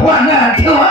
wana dewa.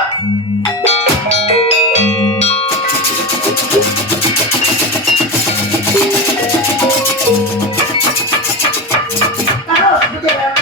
Terus berjalan.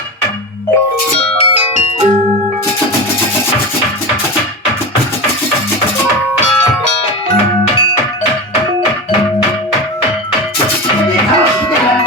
Jadi terus berjalan.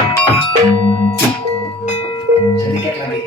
Sedikit lagi.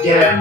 Ya.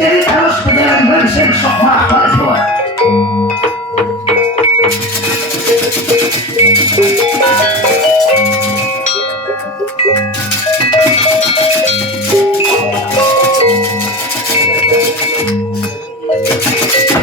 Jadi terus berjalan bersih sok mahal tua.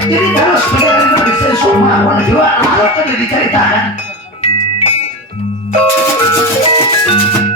Jadi terus berjalan bersih sok mahal tua. Lalu kan diceritakan.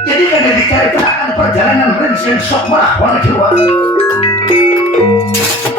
Jadi kan diceritakan perjalanan bersih sok mahal tua.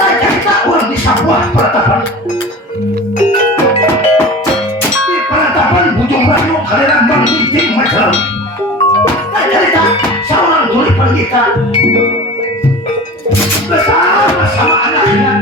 Kita orang di sebuah peratapan. Di peratapan Bujung Rayu kalian menginting macam. Cerita seorang tuli kita bersama anaknya.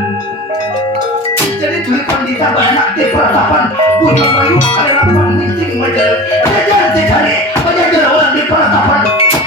Jadi tuli kita banyak di peratapan Bujung Rayu kalian menginting macam. Jadi banyak orang di peratapan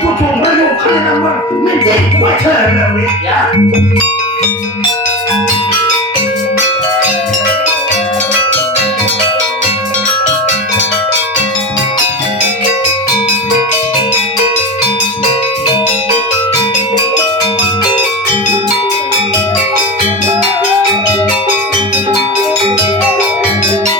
Bujung Rayu kalian menginting macam ya.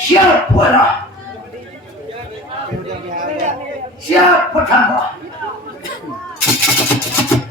Siapa lah? siap pertama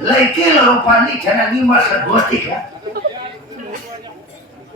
lagi lalu panik jangan 5, 1, 2,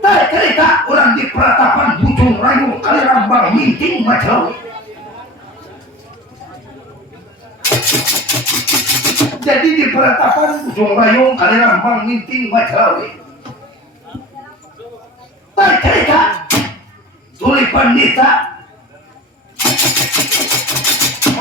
3 tak cerita orang di peratapan Bujung Rayu kali Rambang Minting Majawi. Jadi di peratapan Bujung Rayu kali Rambang Minting Majawi tak cerita Tuli Pandita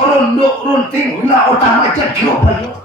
Rondok runting wina utama jagio bayu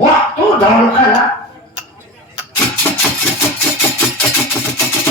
waktu dahulu kala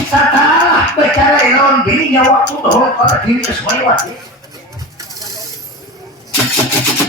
setelah bicara lawan bininya waktu dahulu kala diri Ismailwati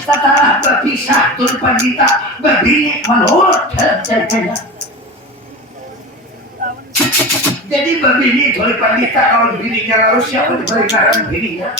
setelah berpisah Tuli Pandita berbini menurut dalam ceritanya. Jadi berbini Tuli Pandita lawan bininya lalu siapa diberi ngaran bininya.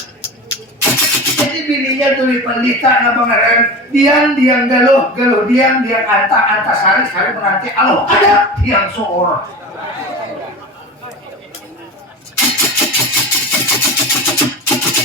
Jadi bininya Tuli Pandita ngabangaran diang galuh diang anta sari menanti aloh ada diang seorang.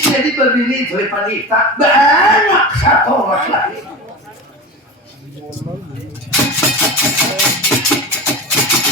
Jadi berbini Tuli Pandita banyak satu orang lagi.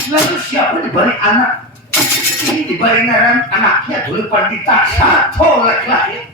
Lalu siapa dibalik anak? Ini dibalik ngaran anaknya Tuli Pandita satu laki-laki.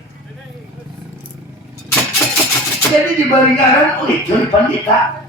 Jadi dibalik ngaran oleh Tuli Pandita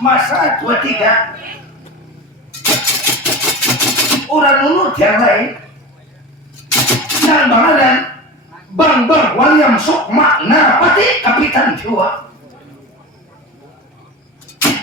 masa 23 orang nunut yang lain yang bangaran Bang Waliam Sukma Narapati Kapitan Jawa.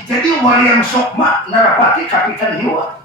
Jadi Waliam Sukma Narapati Kapitan Jawa.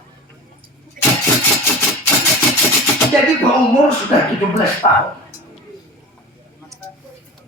Jadi berumur sudah 17 tahun.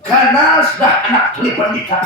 Karena sudah anak Tuli Pandita.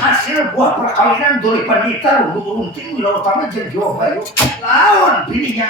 Hasil buah perkawinan Tuli Pandita runting wilayah utama jeung Jawa Bayu lawan bininya.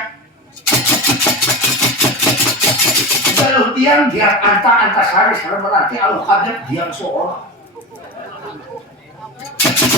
Lalu diang anta sari menanti aloh kaget diang seorang.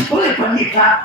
Tuli Pandita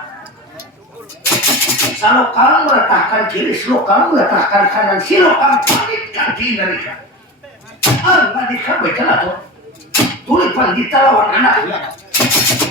salokang meletakkan kiri, silokang meletakkan kanan, silokang panitkan di narika. Narika baca tuh Tuli Pandita lawan anaknya,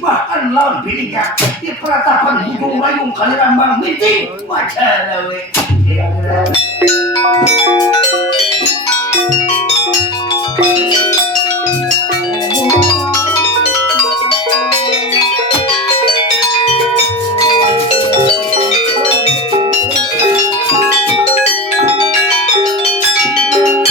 bahkan lawan bininya di peratapan Bujung Rayu kali Rambang Minting Majawi.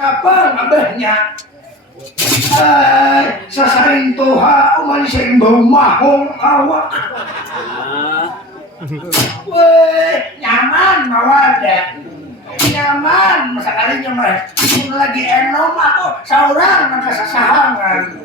Kapan abahnya? Sasaring toha umani sering bau mahong awak. Nyaman mawada. Nyaman sekali nyaman. Lagi enom aku saurang nang sasahangan.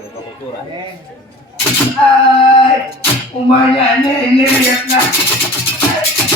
Umanya ini lihat nah.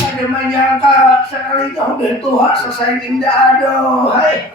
Ada menyangka sekali jauh dari Tuhan selesai indah aduh. Hai.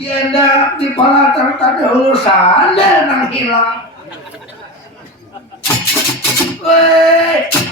Ya di palatar tadi hulu sandal nang hilang.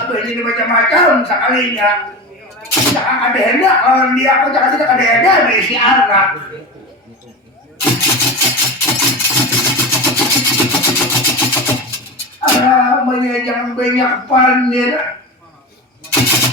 Aduh ini macam-macam sekalinya. Jangan ada hendak lawan dia aku jangan tidak ada hendak dari si anak. Jangan banyak pandir.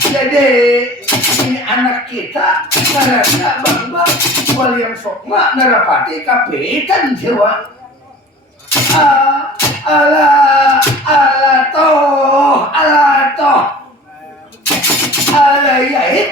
Jadi ini anak kita karena Bang Waliam Sukma Narapati Kapitan Jawa. Ala toh. Ala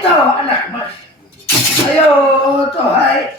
itu anak mas. Ayo tuh hai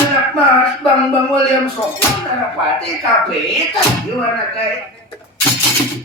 anak mas Bang William Sokon Narapati kapitan juara kayak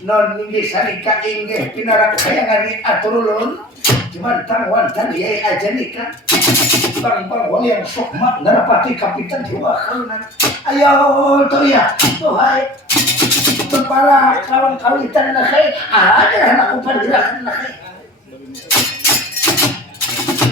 non inggih sanika inggih pinarak kayangan atur ulun cuman tangwan tadi aja nikah Bang William Sokon Narapati kapitan jiwa kalunan. Ayo tuh ya tuh hai para kawan kawitan na kay ada anak upandirakan na kay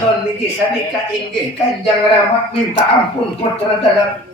non niki sanika inggih Kanjeng Rama minta ampun putra dalam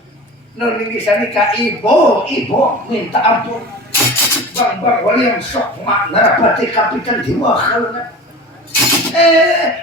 non niki sanika ibu minta ampun Bang William Sokma Narapati kapitan jiwa kalunan.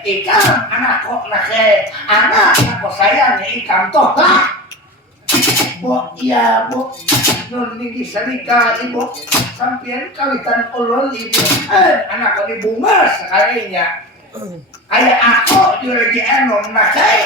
Ikam anak kok na kay anak ko sayang ikam toh Bo, iya bo, non niki sanika ibu, sampian kawitan ulun ibu, anak ko ni bunga sekalinya, kayak aku juga lagi enom nakay,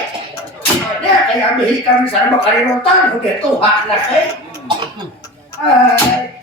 dia kayak behi kami sana bakal rotan, udah tuhan nakay,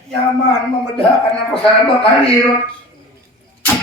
nyaman memedahkan aku sana bakal rot,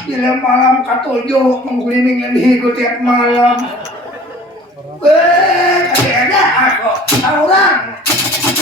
bila malam katujuh menggulingan dihiku tiap malam. Kayaknya aku orang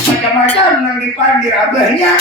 macam-macam yang dipandir abahnya.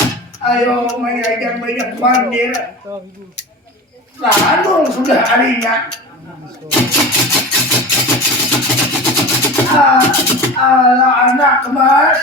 Ayo banyak pandir. Landung sudah harinya. Ala anak mas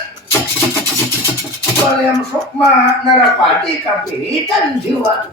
William Sokma Narapati kapitan jiwa.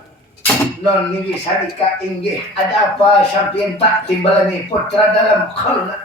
Non niki sadika inggih ada apa sampeyan tak timbalani putra dalam kalunan.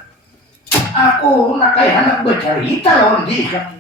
Aku nakai anak bercerita lawan dia.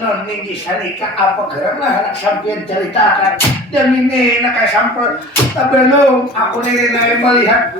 Non ninggi sanika apa karena anak sampean ceritakan. Dan ini nakai sampel sebelum aku nilai melihat.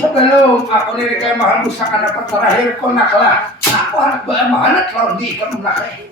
Sebelum aku nilai mahal busakan dapat terakhir kau naklah. Aku anak beramanat lawan dia nakai.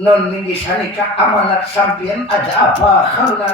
Non ninggi sanika amanat sampean ada apa karena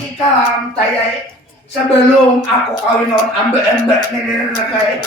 ikam tayai. Sebelum aku kawin on ambek-ambek nenek kayak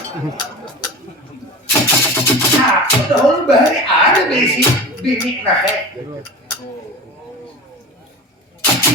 aku dahulu bahari ada besi bini kayak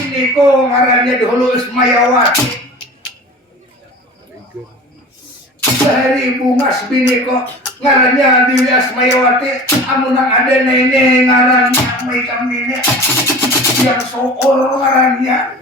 ini kok ngarannya dahulu Ismayawati bahari bungas bini kok ngarannya Dewi Ismayawati amunang ada nenek ngarannya mereka nenek yang soor ngarannya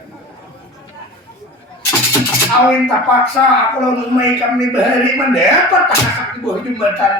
awin tak paksa aku lalu umai kami bahari mendapat tak kakak di bawah jembatan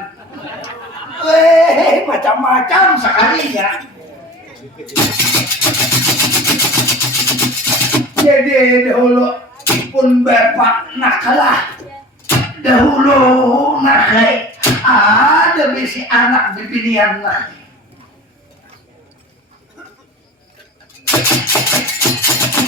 macam-macam sekalinya jadi dahulu pun bapak nakalah dahulu nakai ada bisi anak bibinian nak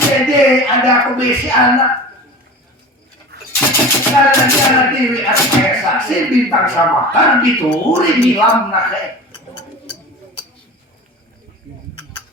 jadi ada aku bisi anak karena Dewi Asmaya saksi bintang samakan diturin nilam nakeh.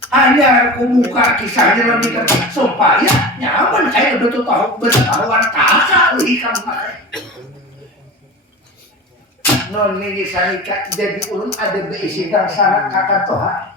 Hanya aku buka kisahnya lebih ketat supaya nyaman kayak betul tahu bertahuan kakak ikan nakeh. Non ini sanika jadi ulun ada beisi dan sana kakak toha.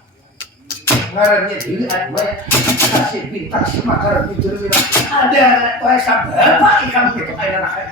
Ngarannya Dewi Asmaya kasih bintang semakar diturin ada kuasa berapa ikan gitu kayak nakeh.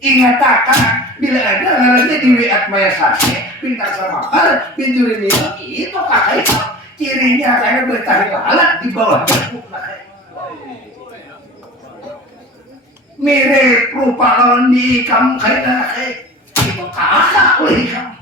Ingatakan bila ada ngarannya Dewi Atmaya Sasi bintang samakar binturin itu kakak itu cirinya karena bertahan lalat di bawah jakuk nakeh. Mirip rupa lawan di kamu kayak nakeh itu kakak oleh kamu.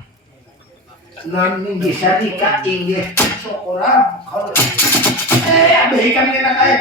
Non bisa nikah inggih seorang kalau abaikan kita kayak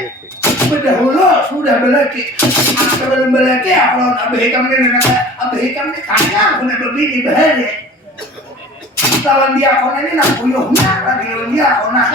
berdahulu sudah belaki sebelum belaki ya kalau abaikan kita abaikan ini kaya punya begini bahaya lawan dia kau ini nak puyuhnya lagi lawan dia kau nak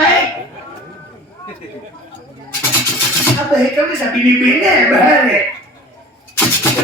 abaikan bisa bini-bini bahaya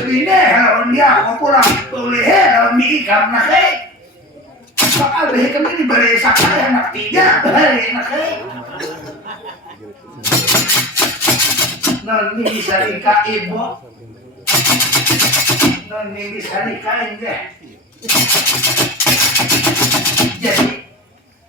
bini lawan dia kau pulang boleh lawan dia ikan nak maka abaikan ini beresak saya nak tiga bahaya nak non ini bisa nikah ibu non ini bisa nikah enggak jadi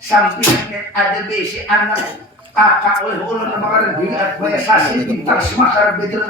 sampingnya ada besi anak kakak oleh ulun makanan bilat banyak sasi bintang semakar betul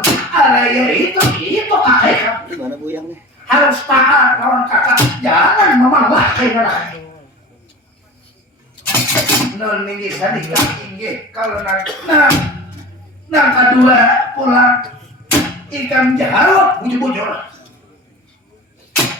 ya itu kakak Gimana buyangnya? harus taat lawan kakak jangan memanglah kayak mana non ini sadika inggih kalau nang kedua pulang ikan jahawak bujur-bujur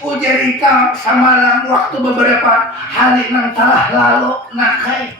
ujar ikan samalam waktu beberapa hari nang telah lalu nakai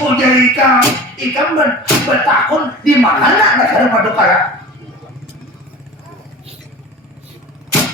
ujar ikan bertakun di mana negara Madukara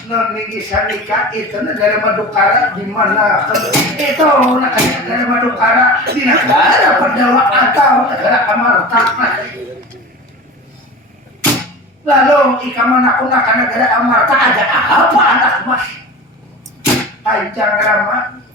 non minggi sanika itu negara Madukara di mana itu negara Madukara di negara Pandawa atau negara Amarta lalu ikan menakunakan negara Amarta ada apa anak mas Ajang Rama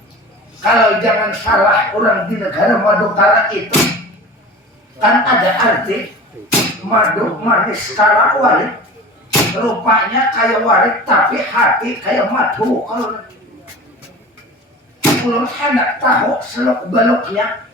kalau jangan salah orang di negara Madukara itu kan ada arti madu manis kala warit rupanya kayak warit tapi hati kayak madu kalau belum hendak tahu seluk beluknya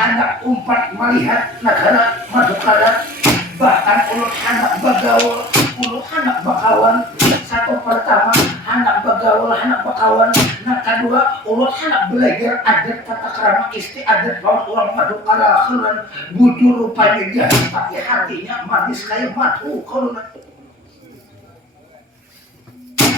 anak umpat melihat negara Madukara bahkan ulut anak bagaul ulut anak bakawan satu pertama anak bagaul anak bakawan nah kedua ulut anak belajar adat tata krama istiadat lawan orang Madukara keren bujur rupanya dia tapi hatinya manis kayak madu kalau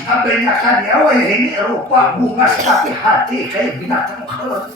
kebanyakannya wah ini rupa bunga tapi hati kayak binatang keren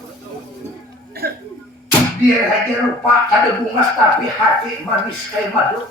biar aja rupa ada bunga tapi hati manis kayak madu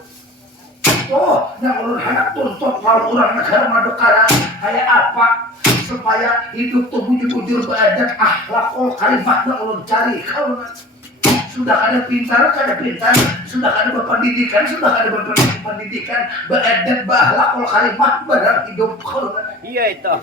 tuh yang ulun hendak tuntut kalau orang negara Madukara kayak apa supaya hidup tuh bujur-bujur beradab akhlakul kalimatnya ulun cari kalau sudah ada pintar sudah ada berpendidikan beradab berakhlakul kalimat benar hidup kalau Iya itu.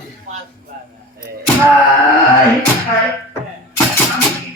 hai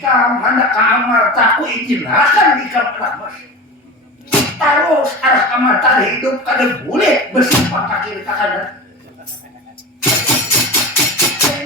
ikam hendak ke Amarta aku ijinakan ikam mas terus arah Amarta hidup kada boleh bersimpang kaki ke kanan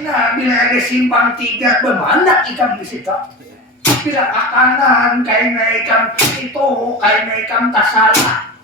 nah bila ada simpang tiga bermandak ikam di situ bila ke kanan kayaknya ikam itu kayaknya ikam tak salah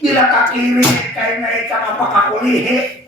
bila ke kiri kayaknya ikam apa kakulihe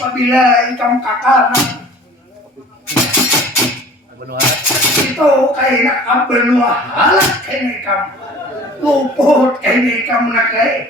apabila ikam kakak itu kayaknya ikam benua halat kayaknya ikam luput kayaknya ikam nakai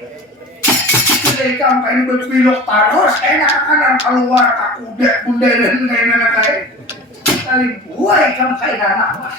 ikam kayaknya berbelok terus kayaknya kanan keluar kakuda bunda dan kayaknya nakai kali buah ikam kayaknya anak mas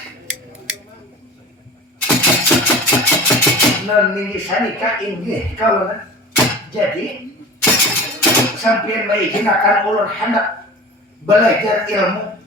non ini sanika inggih kalau jadi sampai menggunakan ulun hendak belajar ilmu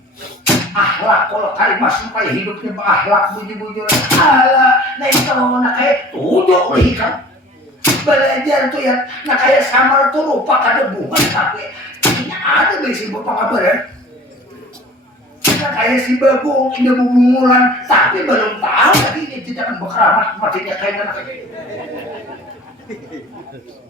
akhlakul karimah supaya hidupnya berakhlak bujur-bujur ala nah itu nak kayak tujuh ikam belajar tuh yang nak kayak samar tuh rupa kada bunga tapi ini ada besi bapak kabaran nak kayak si babung ini bubungulan tapi belum tahu lagi ini tidak akan berkeramat matinya kayak anak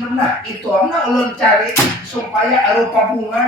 nah itu anak ulun cari supaya rupa bunga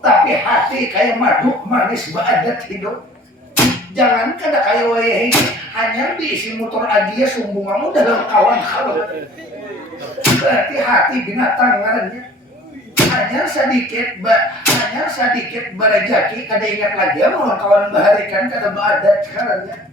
tapi hati kayak madu manis beadat hidup jangan kada kayak wayah ini hanya diisi motor aja sumbungamu dalam kawan-kawan berarti hati binatang ngarannya hanya sedikit berejaki kada ingat lagi mau kawan baharikan kada beadat ngarannya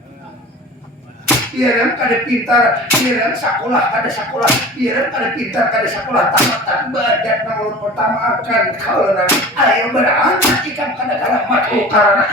biaran kada pintar biaran sekolah kada sekolah biaran kada pintar kada sekolah tamatan badat nang utama akan kalau ayo berangkat ikan kada kalah matu karena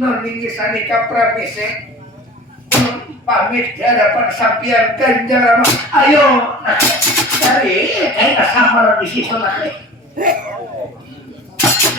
non ini sanika pramise pamit di hadapan sampian Ganjarama ayo cari kayak samar di situ lah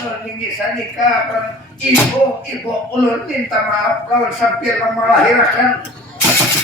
non ini sanika ibu ulun minta maaf lawan sampian melahirkan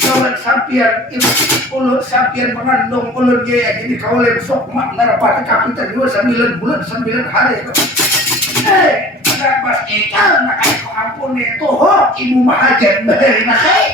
lawan sampian ibu ulun sampian mengandung ulun ya jadi kaulen sok mak narapati kapitan 9 bulan 9 hari anak pas ikan nak kau ampun itu ibu mahajan dari nakai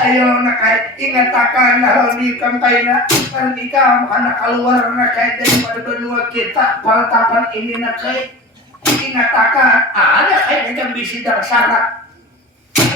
ayo nakai ingatakan hal di kampayna nikah anak keluar nakai daripada benua kita palatapan ini nakai ingatakan ada kayak yang bisi dan syarat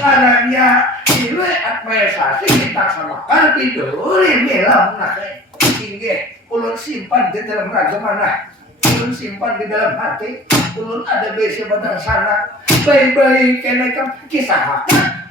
larangnya ilwe administrasi kita samakan biduri bilang nakai tinggi ulun simpan di dalam raga mana ulun simpan di dalam hati ulun ada bisi badang syarat baik-baik kena kisah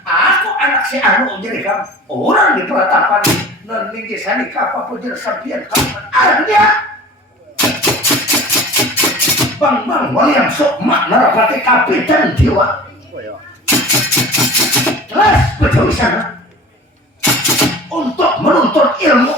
aku anak si anu jadi kan orang di peratapan non minggi sani kapal pujar sampian kapan ada bang William sok mak narapati kapitan jiwa jelas betul sana untuk menuntut ilmu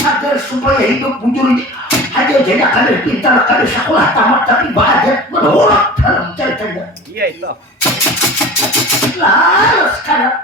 agar supaya hidup bujur aja jadi kalian pintar kalian sekolah tamat tapi bahagia menolak dalam ceritanya iya itu lalu sekarang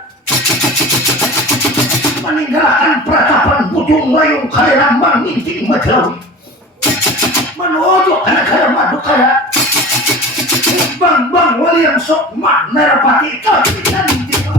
meninggalkan peratapan bujung layung kali lambang minting Madrawi menuju ke negara Madukara bang William sok mak narapati kapitan jiwa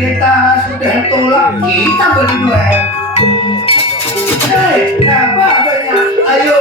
kita sudah tolak kita berdua babanya ayo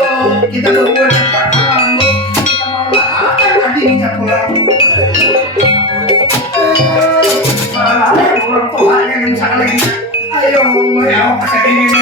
kita berdua dekat kamu kita mau lakukan adiknya pulang orang tuanya yang saling ayo kasih ini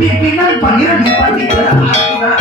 pimpinan pangeran bupati dalam Arjuna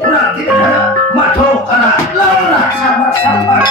orang tidak ada madu karena lelah sabar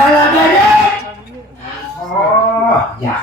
nalagade. Oh, ya.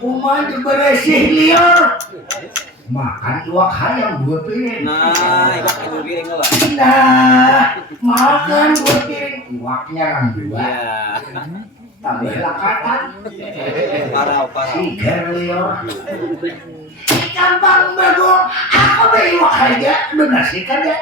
Umah beresih liar. Makan iwak hayam 2 piring. Nah, iwak 2 piring lah. Nah, makan 2 piring. Iwaknya kan 2. Iya. Tambah lakatan. Parau. Sigar liar. Gampang bagong. Aku beli iwak aja. Donasikan ya.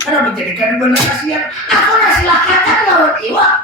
Kenapa jadikan benar kasihan? Aku nasi lakatan lawan iwak.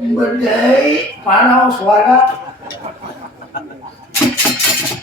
Bedai parau suara.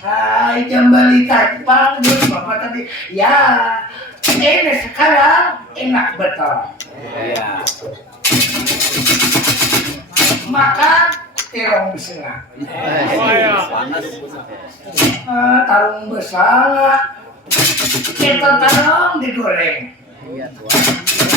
Hai kembali tajpang dulu bapak tadi. Ya, ini sekarang enak betul. Iya. Makan terong besar. Panas. Tarung besar. Kita tarung digoreng. Iya, Tuan.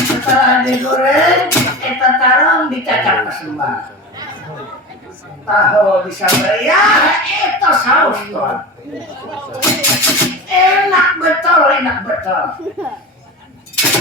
Setelah digoreng, kita tarung dicacah ke sembah. Tahu bisa ya itu saus tuan. Enak betul.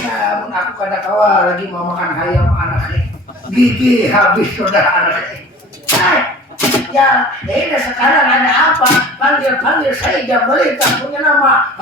Namun aku kadang kala lagi mau makan ayam anaknya. Gigi habis sudah anaknya. Ya, ini sekarang ada apa? Panggil saya Jambali, tak punya nama.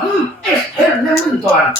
SR Nemen tuan.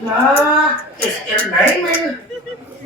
Nah, SR Nemen.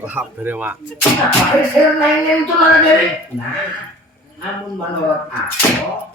Wah, berewa. Apa SR Nemen itu mana dari? Nah, namun menurut aku,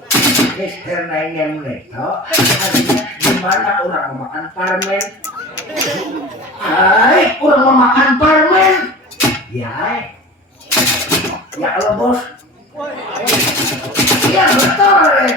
SR Nemen itu artinya gimana orang memakan permen. Hai, orang memakan permen. Ya, kalau bos. Iya betul, men.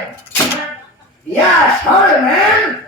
Ya, sorry, men.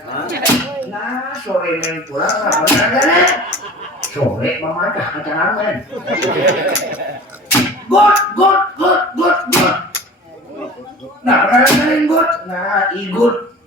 Nah, sorry, men. Pulang apa aja, sore memantah kacangan, men. Good. Nah, pernah dengerin good? Nah, igut.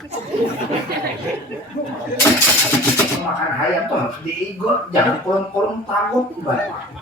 Makan ayam tuh harus diigut, jangan kurung-kurung takut, Bapak.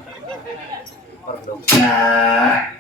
Nah,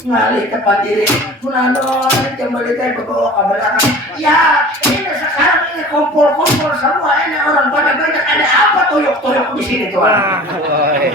ngalih tempat diri Munano kembali teh bawa ke belakang. Ya ini sekarang ini kumpul semua ini orang pada banyak. Ada apa tuyuk di sini tuan?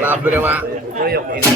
Lah berewa. Tuyuk ini.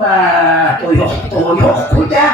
Wah tuyuk kuda.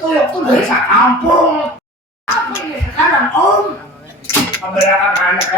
Tuyuk tuh dari sakampung. Apa ini sekarang om? Ke belakang anak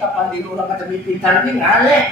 kapan di luar kata pintar ini ngalih.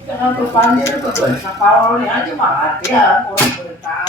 Jangan berpandir ke bahasa Pauli aja mah ya orang berita.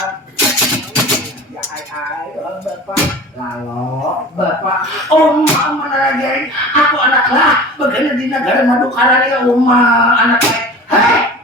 Ya bapak lalu bapak mana lagi aku anak lah begini di negara madu karang anak hei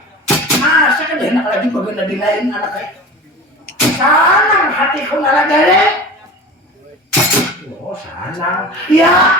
saya kan enak lagi begini di lain anak sanang hatiku nalagari. Oh sanang ya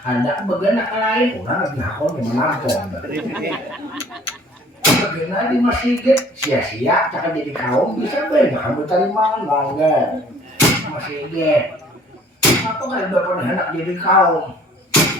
Anda bagian lain orang lagi hakon yang menampung. Bagian di masjid sia-sia cakap jadi kaum bisa banyak kamu terima bangga masjid. Apa kan udah pernah hendak jadi kaum?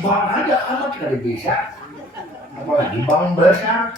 Bang aja amat kali bisa. Apalagi bang besar.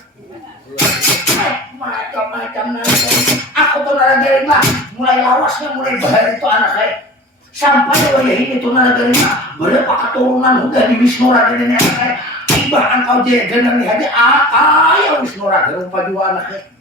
Macam-macam nanti. Aku tuh nalagarin lah. Mulai lawasnya mulai bahaya itu anak saya. Sampai wajah ini tuh nalagarinnya berapa keturunan udah di Wisnu Raga ini anaknya. Bahkan kau jaga nih aja ya Wisnu Raga rupa dua anaknya.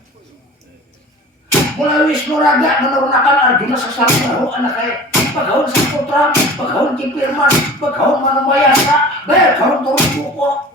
Mulai Wisnu Raga menurunkan Arjuna Sesarbahu anaknya. Pagaun Saputra, pagaun Kipirman, pagaun Manumayasa, pagaun Turun Buko.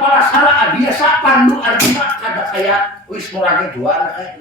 Para salah biasa Pandu Arjuna kada kayak Wisnu Raga dua anaknya.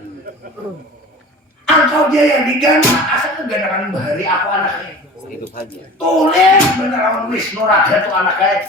Engkau dia yang digana, asal kegandangan bahari aku anaknya. Hidup aja. Tulis beneran Wisnu Raga itu anaknya.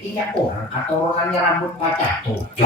Ini orang keturunannya rambut pacah 7.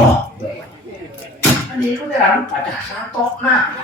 Ini itu rambut pacah 1. Nah,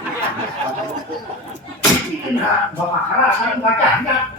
ini bapak kerasan pacahnya.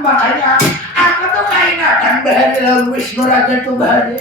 Makanya aku tuh keingatan bahari lalu Wisnu Raga itu bahari.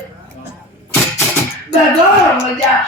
Bagong aja,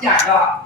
jago.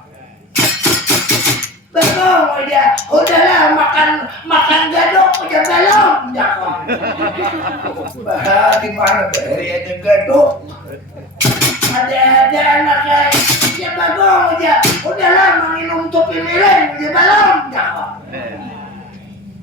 Bagong aja, udahlah makan gadok aja belum, jago. Bah, di mana dari aja gadok? Ada anaknya. Ya bagong aja. Udah lama minum topi miring. Udah balong. Jangan.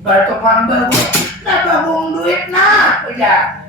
Batu pambagong. Nah bagong duit nah. Udah.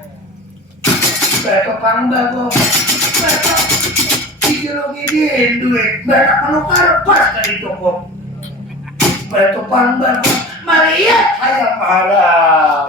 Batu pambagong. Batu. Gigil-gigilin duit. Banyak menukar pas kali cukup. Batu pambagong. Malihat ayam haram.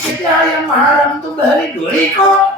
Jadi ayam haram tuh bari duri kok.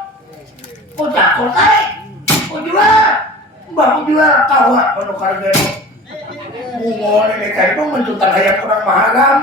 Kocak-kocak. Kau jual. Baru jual kawat menukar bebo. Ngomong ini tadi pun mencutan ayam kurang haram.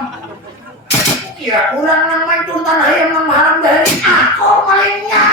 Kira kurang nang mencutan ayam nang haram dari aku malingnya.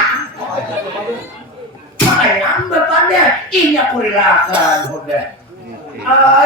Makanya pada ini aku relakan udah.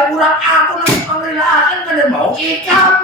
Kurang aku nang tukang relakan kada mau ikam.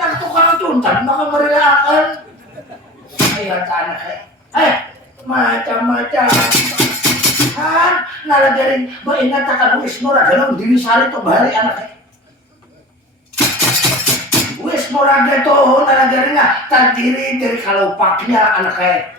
Nang tukang cuntan maka merelakan. Ayo anak macam-macam. Kan nalagarin maingat akan Wisnora dalam diwisari to bari anaknya. Wisnora to nalagarin terdiri dari kalopaknya anaknya.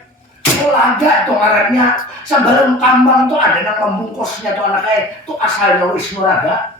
Olaga to ngarannya sebelum kambang tuh ada yang membungkusnya tuh anaknya. Tuh asalnya Wisnora.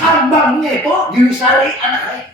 Kambangnya itu diwisari anaknya.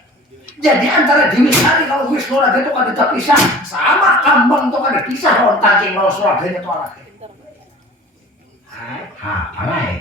Jadi antara diwisari kalau Wisnora itu kan terpisah sama kambang tuh kan dipisah lawan tangking lawan Surabaya tuh anaknya.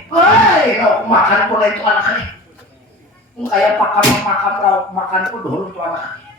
Woi, lauk makan pula itu anaknya. Kayak pakam lauk makan pun dulu tuh anaknya.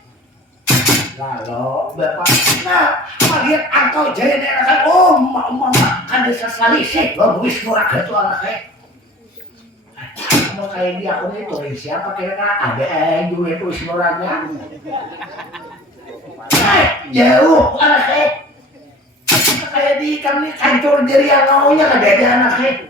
Lalu bapak, nah melihat angkau jaya anaknya. Oh, mama kan desa salisih lawan Wisnora itu anaknya. Kamu kayak dia aku nih tuh siapa kira-kira ada duit Wisnoranya? Jauh anaknya. Kayak di kami kantor dari yang maunya ada anaknya.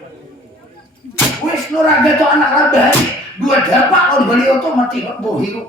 Wisnora tuh anak labari dua dapak kalau beliau tuh mati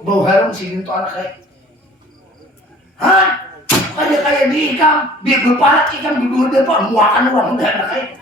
bau harum sini tuh anaknya. Hah? Kayak di ikam biar berparak ikam di dua dapak muakan uang udah anaknya.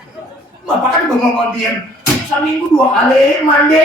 Bapak kan bengong diam. Seminggu 2 kali mandi.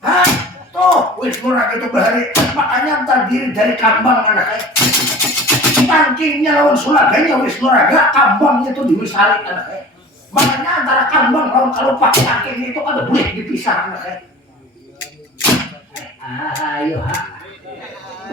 Hah? Tuh, Wisnora itu berhari. Makanya terdiri dari kambang anaknya. Tangkingnya lawan sulaganya Wisnora, kambangnya itu diwisari anaknya. Makanya antara kambang lawan kalau pakai tangking itu kan boleh dipisah anaknya. Ayo ha.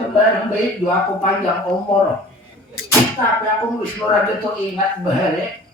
Barang baik doa aku panjang umur. Tapi aku Wisnora itu ingat berhari.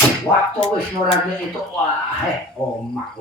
Waktu Wisnora itu wah omak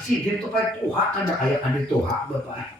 si dia tuh kayak tuha kan kayak ada tuha bapak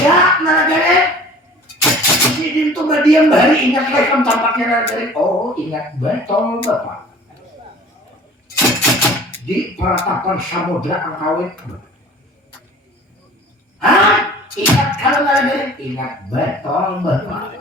ya nalagare si dia tuh berdiam bari ingat lagi kan tampaknya nalagare oh ingat betul bapak di peratapan samudra angkawit hah ingat kalau nalagare ingat betul bapak.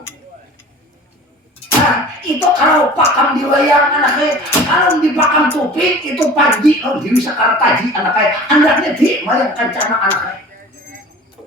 Nah, itu kalau pakam diwayang anaknya, kalau di pakam tuping itu pagi kalau di wisakara taji anaknya, andaknya di mayang kancana anaknya.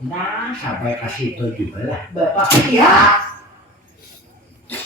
Nah, sampai kasih itu juga lah, bapak. Iya.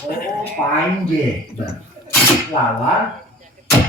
Oh, panji, lawan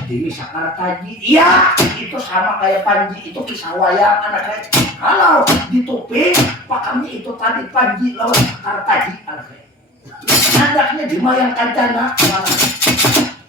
di wisakara taji. Iya, itu sama kayak panji itu kisah wayang anaknya. Kalau di tuping pakamnya itu tadi panji lawan wisakara taji anaknya. Andaknya di mayang kancana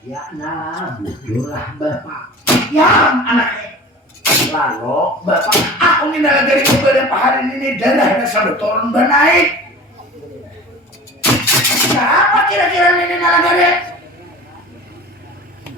ya nah bujurlah bapak ya anaknya lalu bapak aku ini dari beberapa hari ini darahnya sampai turun naik siapa kira-kira ini nalagare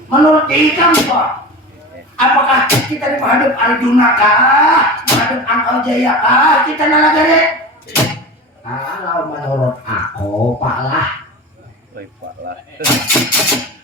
menurut ikam pak apakah kita di menghadap Arjuna kah menghadap Angkau Jaya kah kita nalagare. Kalau menurut aku, Pak lah.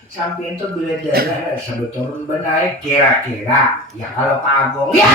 Sampai itu bila darah sampai turun benaik kira-kira. Ya kalau kagum, ya.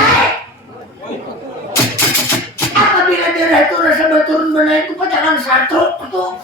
Apabila darah itu sampai turun benaik itu jangan satu tuh.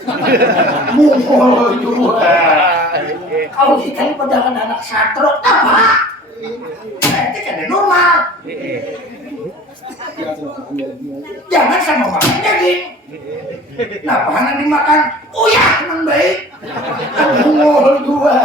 Mungkul juga. Kalau kita ini pedagang anak satro, apa? Itu kan normal. Jangan sama makan daging. Nah, pahanan dimakan, ya teman baik. Mungkul juga.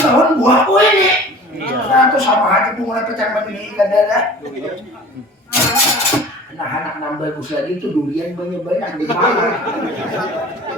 Lawan buahku ini. Nah, itu sama aja bunga pecah begini ikan dada. anak nambah bus lagi itu durian banyak-banyak di mana?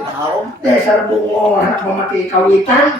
Tahu dasar bungo anak mati kawitan.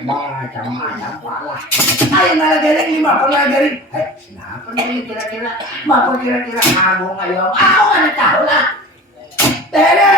Macam-macam palah. Ayo nalagaring 5 nalagaring. Kenapa nih kira-kira? Apa kira-kira kamu ayo? Aku nggak tahu lah. Tere,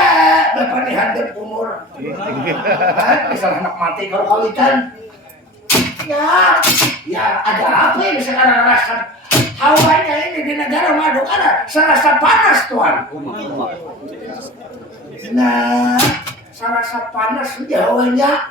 berapa nih hampir umur? Misal anak mati kalau kawitan. Ya ada apa ini sekarang rasakan? Hawanya ini di negara madu ada serasa panas tuan. Nah, serasa panas hawanya.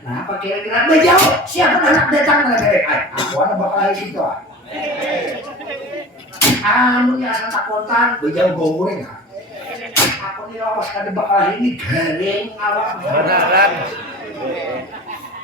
Nah, apa kira-kira bejauh siapa anak datang dari aku anak bakal itu tuan. Anu nya asal takutan bejauh goreng. Aku nih lawas kada bakal ini garing awak. Beneran.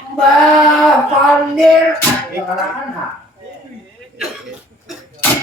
Mbah Pandir, jangan ha.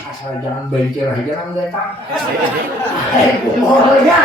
Asal jangan bencil aja jangan datang. Gumolnya.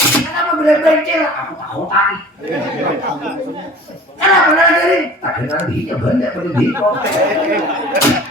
Kenapa boleh bencil? Aku takutan. Kenapa lagi? Tak kenal dia banyak pendidik.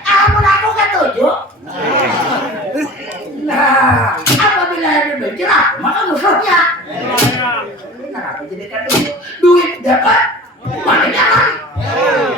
Aku ketujuh. Nah, apabila ada bencil, maka musuhnya. Kenapa jadi ketujuh? Duit dapat. Mana jangan?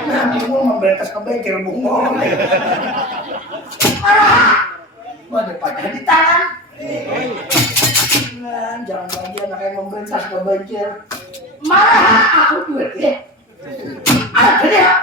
Nah, bungo membetas ke bengkel bungo. Marah. Waduh, pakai di tangan. Nah, jangan lagi anak yang membetas ke bengkel. Marah, aku duit ya. Ada dia.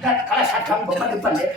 Dan kalau sadang beban depan dia.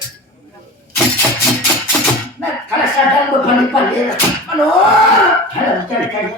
Nah, kalau sadang beban depan dia. Aduh, jalan cari-cari.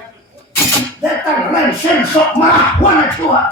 Datang lensen sok marah, warna tua.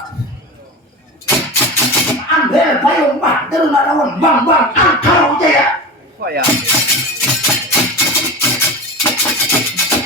Ambil payung bah, terus lawan bang angkau jaya. Kok ya?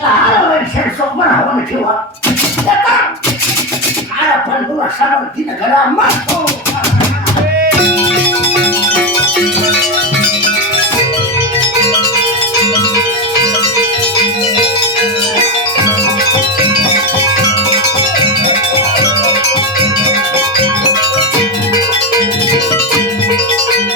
Lawan sensok mana warna jiwa. Datang. Harapan murah sama di negara matu.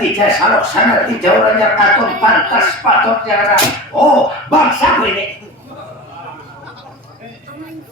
Tidak salok sana tidak orangnya takut pantas patutnya. Oh, bangsa ini.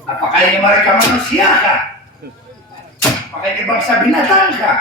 Apakah ini mereka manusia kah? Apakah ini bangsa binatang kah?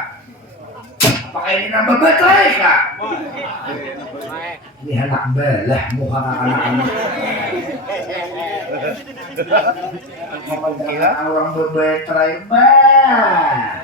Apakah ini nambah baterai kah? Ini anak belah muka anak-anak. Memandangkan orang berbaterai bah.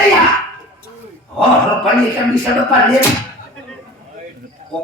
Ya. Oh, rupanya ikan bisa berpandir.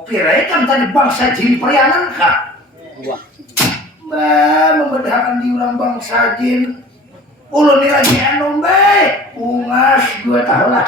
Kira ikan tadi bangsa jin perianan kah? Mbak, membedakan di ulang bangsa jin. Ulun ini lagi anu baik. Ungas, gue tahu lah.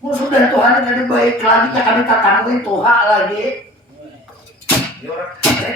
Sudah Tuhan tadi baik lagi, kami tatamuin Tuhan lagi.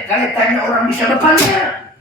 Kalian tanya orang bisa berpandir.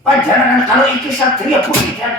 Panjangan kalau iki satria pun ikan.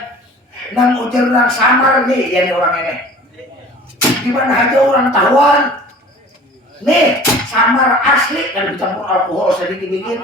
nang ujar orang samar nih ya nih orang ini di mana aja orang tahuan nih samar asli kan dicampur alkohol sedikit-dikit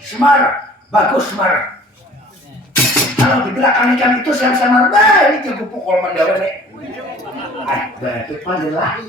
semar bagus semar kalau di belakang ikan itu yang samar ini jago pukul mendawan nih betul padalah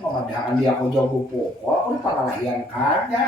mengadakan dia aku jago pukul aku pengalahian kaca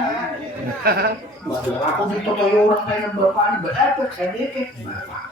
aku ditutupi orang kayak bapak ini berefek sedikit bapak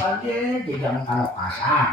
pade jangan kalau kasar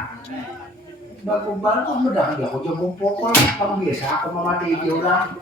bagus-bagus udah dia aku jago pukul kalau biasa aku memati di orang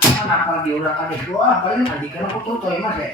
kenapa di orang kan itu paling nanti kan aku tutupi mas ya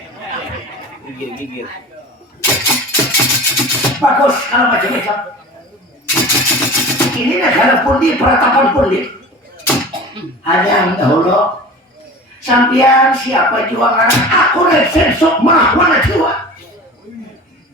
Gigil. bagus kalau macam-macam ini negara pundi peratapan pundi ada yang dahulu sampian siapa juangan aku resen sok mah wana jiwa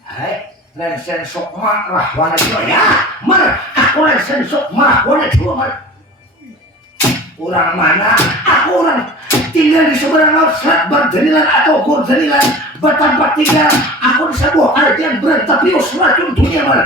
hai resen sok mah wana jiwa ya mar aku resen sok mah wana jiwa mar orang mana aku orang tinggal di seberang laut selat berdenilan atau gordenilan bertempat tinggal aku di sebuah artian berantapius racun dunia mar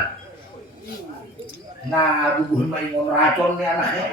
nah bubuh maingon racun nih anaknya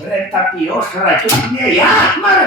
berantapius racun dunia ya mar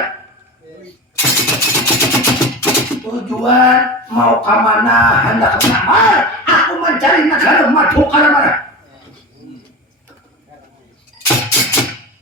tujuan mau kemana hendak kemana mar aku mencari negara madu karamar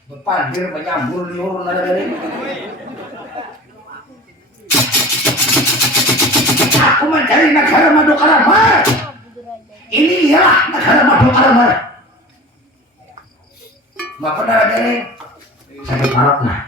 berpandir menyambur liur nada dari aku mencari negara madu karamar ini ya negara madu karamar bapak nada dari sakit parut nah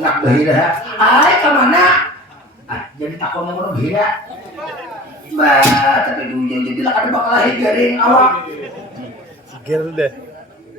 nak behida ay kemana jadi takut ngomong behida tapi dulu jadi bilang ada bakal lahir garing awak Gil deh.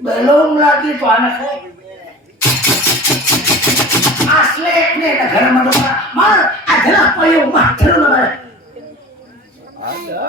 belum lagi tuh anaknya asli nih negara madu karamar adalah payung mah terus Ada.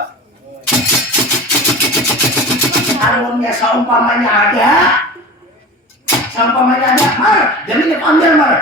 Alurnya seumpamanya ada mar jadinya ambil mar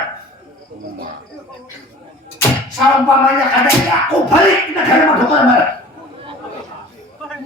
seumpamanya ada ya aku balik negara madu karamar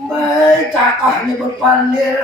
baik cakahnya berpandir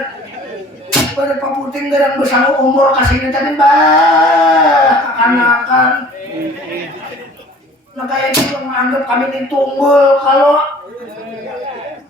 pada paputing garang bersama umur kasihnya tadi akan nah kayak gitu menganggap kami ini tunggul kalau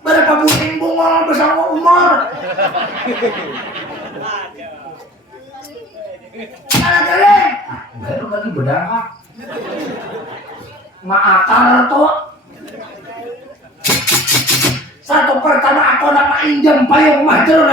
berapa puting bungol bersama umur Anak-anak baru lagi berdangkak ma'akar tuh satu pertama aku anak mainjam payung mahjur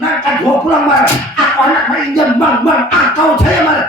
nah kedua pulang mar aku anak mainjam bang akau saya mar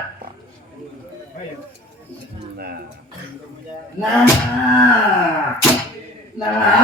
nah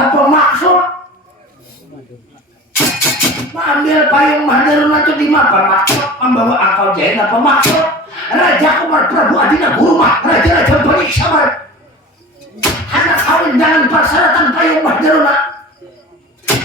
apa maksud mengambil payung mahjur itu di apa maksud membawa akau jaya apa maksud Raja Kumar Prabu Adina Guruma Raja Panik Samar anak kawin dengan persyaratan payung mahjur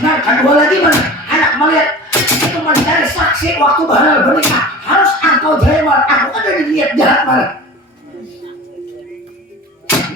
nah kedua lagi mana anak melihat itu mencari saksi waktu bahalal bernikah harus akau jaya mar aku kan dari niat jahat mar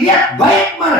niat baik mar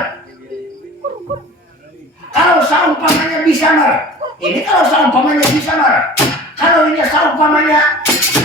kalau seumpamanya bisa mar ini kalau seumpamanya bisa mar kalau ini seumpamanya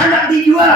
anak dijual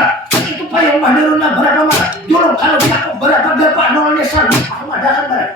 itu payung mahjurnya berapa mar dulu kalau diaku berapa bapak nolnya sama aku adakan mar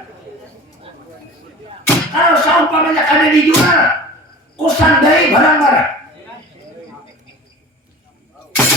kalau seumpamanya kada dijual kusandai barang mar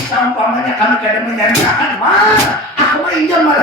seumpamanya kami kada menyanyikan mar aku mainjam mar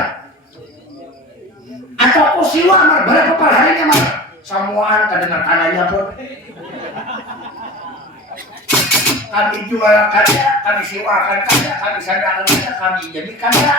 atau aku siwa mar berapa per harinya mar semuaan kedengar kanannya pun kami jual kada kami siwakan kada kami sandakan kada kami jadi kada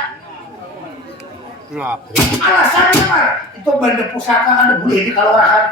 alasannya mar itu benda pusaka kada boleh dikalurakan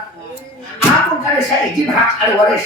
aku kada saya izin hak ahli waris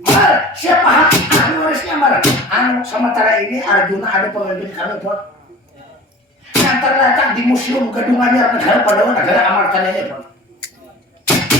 mar siapa hak ahli warisnya mar anu sementara ini Arjuna ada pemimpin kami pun yang terletak di museum Gedung Anyar negara Pandawa negara Amartanya pun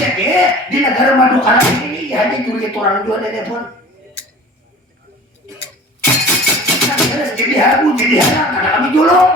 jadi di negara Madu Karam ini hanya curi orang dua nenek pun jadi habu jadi harang karena kami julung.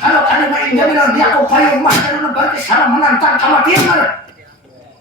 Kalau kalian main bilang dia kau payung mah dan berarti salah menantang kematian.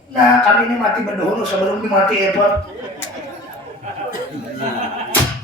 Nah kami ini mati berdahulu sebelum dimati Epot.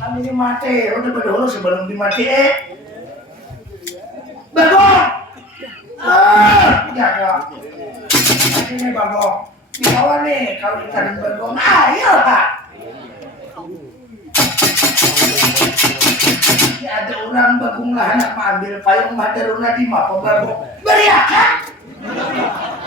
Kami ini mati udah berdahulu sebelum dimati Bagong. Ya. Ini Bagong. Di bawah nih kalau kita dan Bagong. Ayo Pak. Ini ada orang Bagong lah anak ambil payung madaruna di mah Bagong. Beriakan.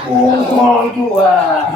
Oh juga.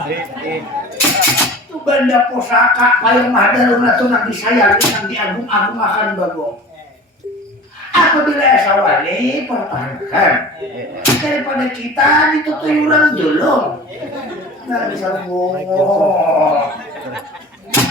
Itu benda pusaka payung madaruna tuh nanti saya yang diagung-agung akan Bagong. Apabila esawani pertahankan daripada kita ditutuyuran julung nggak bisa ngomong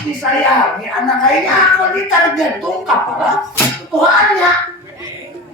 disayangi anak kayaknya aku tergantung kepala Tuhannya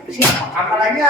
siapa kepalanya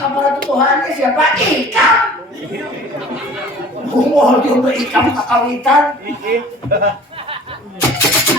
kepala Tuhannya siapa ikan ngomong coba ikan kekawitan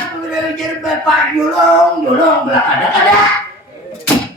apabila jadi bapak julung belakang ada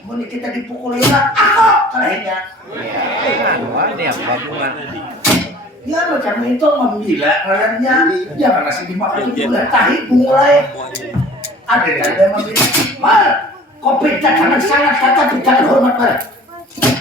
muni kita dipukul orang aku kalahnya Ini apa bunga? ya macam itu menggila kalahnya jangan nasi dimakan itu udah tahi mulai ada memilih mal kopi jangan sangat kata jangan hormat mal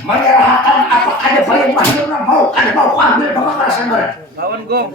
menyerahkan apa ada payung masuk mau ada mau ambil bapak kalasan mal Lawan gong.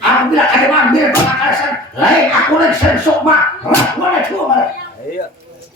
apabila ada ambil bapak kalasan lain aku lagi sensok mak mana cuma mal Ayo.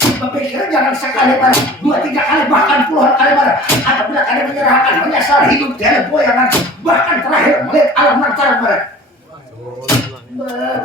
Berpikir jangan sekali pada 2-3 kali bahkan puluhan kali pada apabila kalian menyerahkan menyesal hidup dalam boyangan bahkan terakhir melihat alam lantaran pada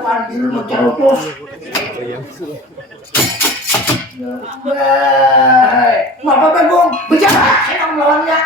pandir mencerutus Bapak Bagong bicara saya melawannya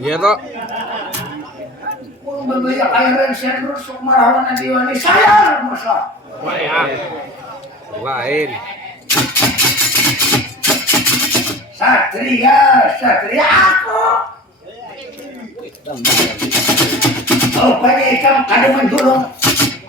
Iya toh. berbaya kairan sendru sukmarawan adiwani saya masa Lain. Satria aku. Oh banyak ikan kada menjulung.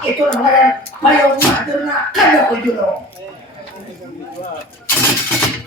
Itu namanya payung maderna kada menjulung.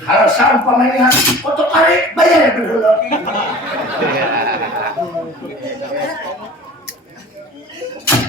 Kalau seumpamanya untuk kali bayar dulu.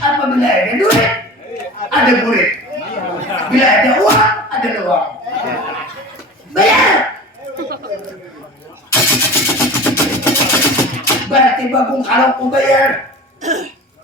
Apabila ada duit, ada murid. Bila ada uang, ada uang. Bayar. Berarti Bagong kalau ku bayar,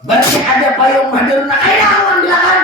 berarti ada payung maderna. Kaya awan bilangan.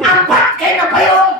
4 kaya payung.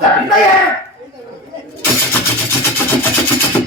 Tapi bayar.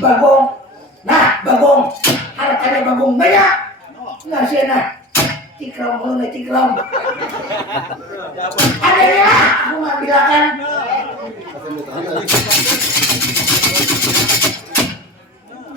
Bagong. Nah, Bagong. Harganya Bagong banyak. Ngasih nah. Tikram mulu nih tikram. Ada ya, aku nggak bilakan.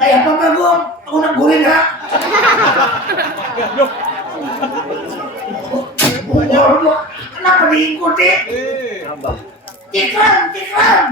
Kayak apa Bagong? Aku nak guling ha. Kenapa diikuti? Tikram.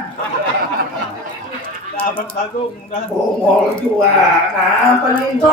Dapat Bagong. Bongol juga. Kenapa nih itu?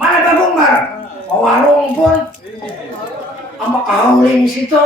Mana Bagong Mar? Warung pun sama kahauling situ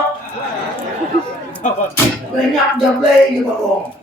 banyak jablay di Bagong.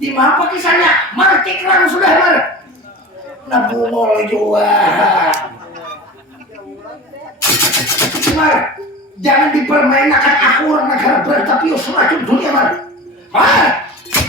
Di mana kisahnya? Mar tikram sudah Mar. Nabungol juga. Mar, jangan dipermainkan aku orang negara bertapius racun dunia Mar.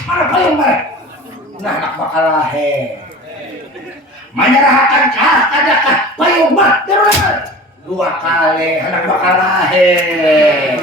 Mana payung Mar? Nah anak bakal lahir. Menyerahkankah adakah payung mah 2 kali anak bakal lahir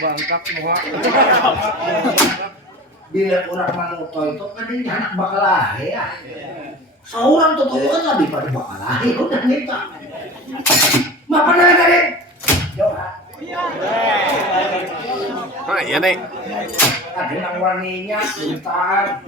Bangkak muha. bila orang manuto itu kan ini anak bakal lahir seorang tuh kan lebih pada bakal lahir udah minta apa nih kalian Ya nih. ada yang warninya pintar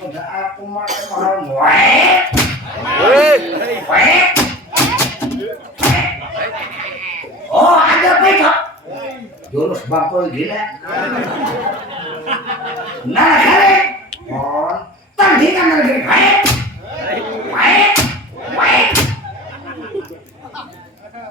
udah aku makan mahal oh ada pecah jurus bangkoi gila. Nah kare, tandingan lagi baik.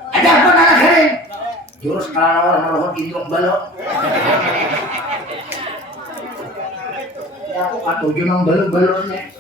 Ada apa nana kare? Jurus kalawar melohon induk balok. Ya aku katuju nang balok-baloknya.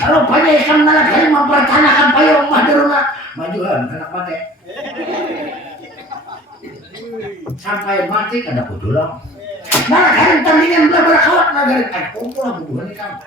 Rupanya ikan nana kare mempertahankan payung maderuna. Majuan anak mati. Sampai mati kada kudulang. Nah, kan tandingan berakawat nagarin ay kumpul ang bubuhan ikan.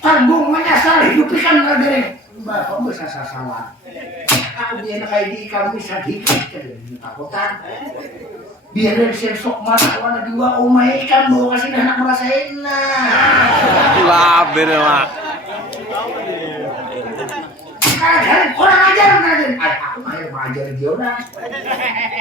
Tanggung menyasar hidup ikan nagarin. Mbak, kamu bisa sasawan. Aku biar kayak di ikan bisa dikit takutan. Biarin sensok mata warna dua umay ikan bawa kasih anak merasain nah. Labir mak. Kadang kurang ajar nagarin. Ay, aku mah yang mengajar dia udah.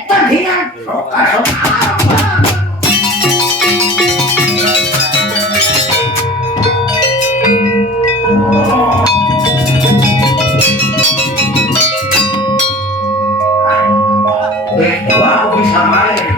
Tandingan soka apa? Wah, aku bisa main.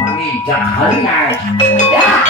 Menginjak harinya. Ya.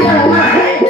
yang mahal.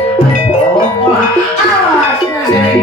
Pokoknya awas nanti.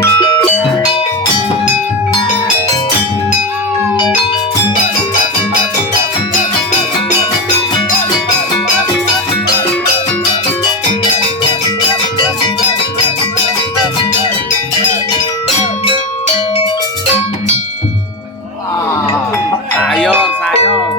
Sayur, sayur.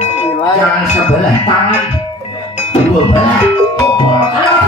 Jangan sebelah tangan, dua belah pokok kalau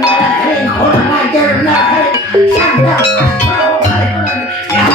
nggak kering kurang ajar nggak kering sandal aspal kali kurang ya.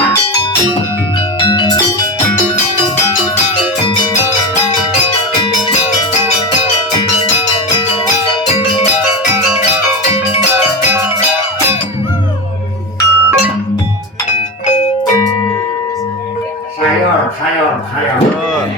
Sayur.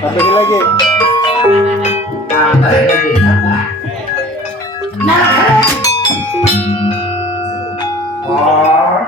Tambahin lagi. Tambah lagi tambah. Nah keren. Oh,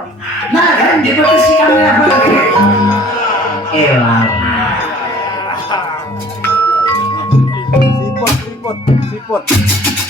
nah keren di posisi kamera lagi. Elang. Siput.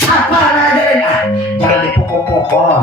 Apa ada? Jangan dipukul-pukul.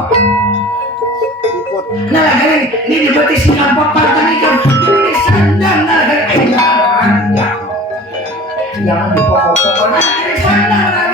Siput. Nah keren ini di posisi kampak patah ikan. Ini sandang nah keren. Jangan dipukul-pukul. Nah keren sandang nah keren.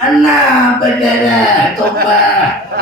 Anak berdarah tombak.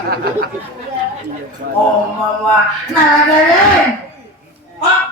Oh mama, nara gareng. Oh,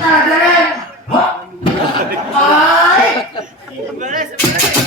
nara gareng. Oh, ay.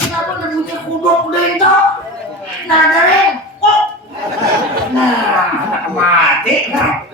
Kenapa nebunyi kuduk deh itu? Nara gareng. Oh, nah, anak mati nah.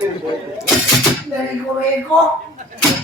Dari kureko,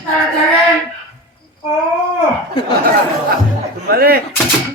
nara gareng. Oh. Kembali.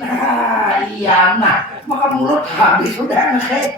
Nah, iya nah, maka mulut habis sudah nge.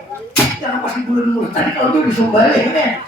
Jangan pasti bulan mulut tadi kalau itu disumbali nih.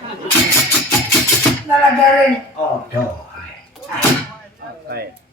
Nala garing. Oh, doh.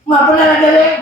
Ngapa nala garing?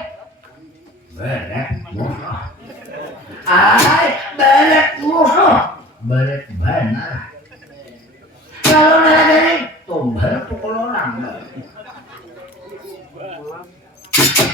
Berat musuh. Ay, berat musuh. Berat benar. Kalau nala garing, tumbal pukul orang.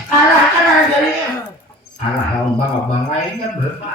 Kalah kan nala garingnya. Kalah bang lainnya berapa?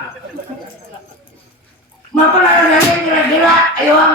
Ngapa nala garing kira-kira? Ayo am.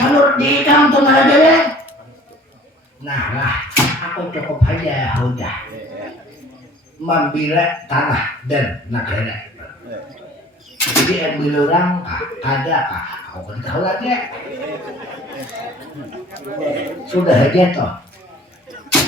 Menurut di kamu tuh nala garing? Nah lah, aku cukup aja udah. Membela tanah dan negara. Jadi ambil orang ada kah? Aku kan tahu lagi. Sudah aja toh.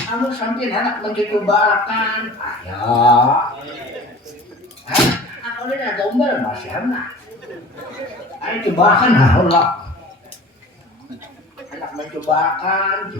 Kamu sampai anak begitu balakan, ayo. Aku ini ada umbal masih anak. Ayo cobakan Allah. Anak mencobakan.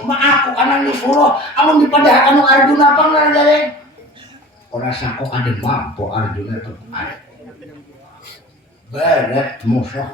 Maaf, aku kan disuruh, amun dipadahkan ng Arjuna pang nalagaling. Kurasa ko ka din mampu Arjuna ito. Berat musuh.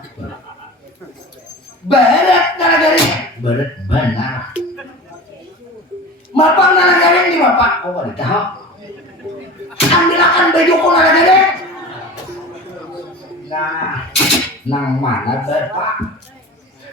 Berat nalagaling. Berat benar. Mapang nalagaling di bapak. Ko ka dito ha? Ambilakan baju ko nalagaling. Nah, nang mana bapak?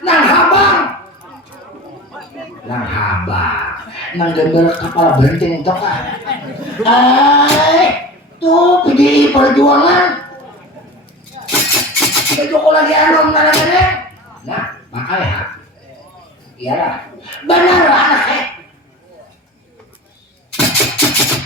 Nang habang. Nang habang, nang gembel kepala benteng itu kan. Tuh PDI Perjuangan. Baju lagi anom nalagaling. Nah, makanya iyalah, benar anaknya.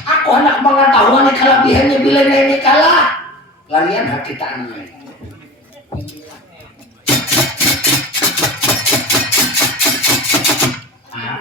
Aku anak pengetahuan nih kelebihannya bila ini kalah. Larian hati tak anaknya.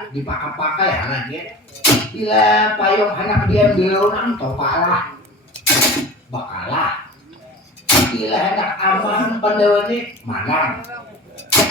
Dipakai-pakai lagi. Bila payung anak dia bilang topalah bakalah. Bila anak aman pandewani manang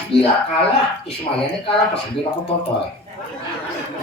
Gila kalah, Ismayane kalah pas gila aku totoy.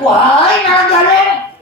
Wah, ngarang-gareng.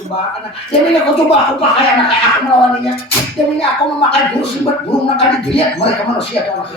Coba anak. Demi aku coba aku pakai anak kayak aku melawaninya. Demi aku memakai burung simbat burung nakal dilihat mereka manusia tuh anak.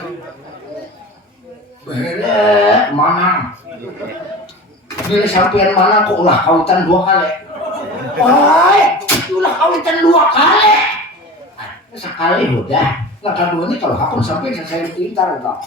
Beres, manang. Bila sampean mana kok ulah kawitan 2 kali. Wah, ulah kawitan 2 kali. Sekali udah. Nah keduanya kalau aku sampai saya pintar kok.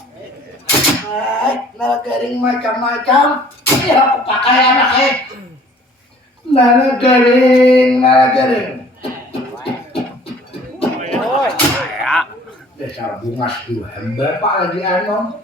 Nala garing macam-macam. Ya aku pakai anaknya. Nala garing. Dasar bungas tuh hamba pak lagi anu.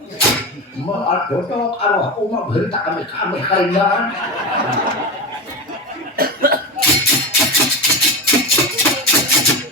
Mau dotok arwah umat berita kami kainan.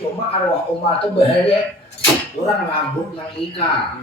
Cuma arwah umat tuh bahaya. Orang rambut nang ika.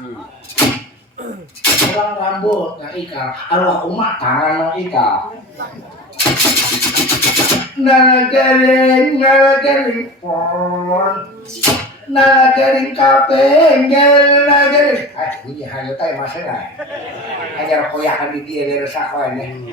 Orang rambut nang ika. Arwah umat tangan nang ika. Nala garing pon. Nala garing kapengel nala garing. Bunyi hanya tay masalah. Ajar koyakan di dia dari sakoannya.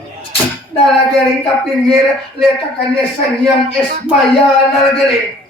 Nala garing kapengel letakannya sang yang Ismaya nala garing.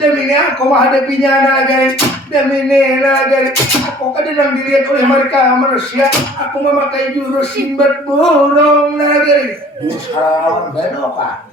Demi ini aku menghadapinya nala garing. Demi ini nala garing. Aku kadang dilihat oleh mereka manusia. Aku memakai jurus simbat burung nala garing. Jurus halang beno pak.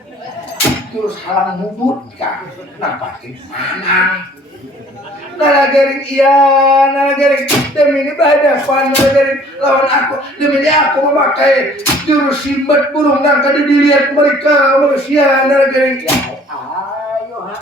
Jurus halang bubut kak. Nampakin manang. Nala garing iya nala garing. Demi ini berhadapan nala garing lawan aku. Demi ini aku memakai jurus simbat burung nangka dilihat mereka manusia nala garing. Ya ayo ha.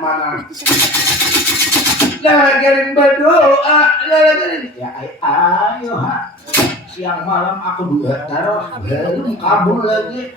Mana? Nala garing berdoa nala garing. Ya ayo ha. Siang malam aku juga taruh belum kabur lagi.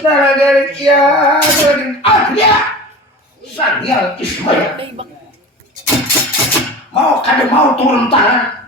Nala garing iya garing. Ya. Sanyal Ismail mau turun tangan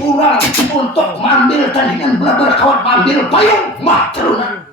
kurang untuk mengambil tandingan benar kawan mengambil payung mah terunan.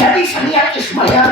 Jadi Sanyal Ismail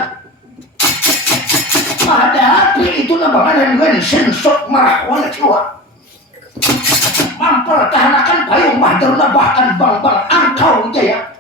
menghadapi itu nabangan dengan sensok marah wala jiwa mempertahankan payung mah teruna bahkan bang angkau jaya.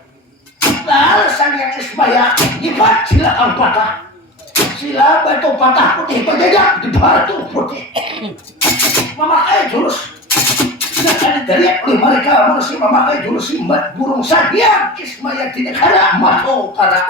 Lalu Sanyal Ismaya ibat sila ang patah. Sila batu patah putih berjejak di batu putih. Memakai jurus. Sedangkan dilihat oleh mereka manusia memakai jurus simbat burung Sanyal Ismaya tidak ada matu karena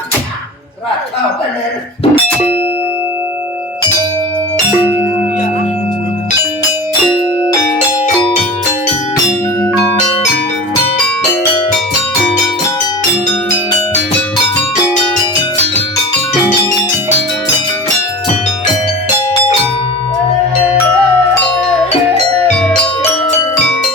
rata bener.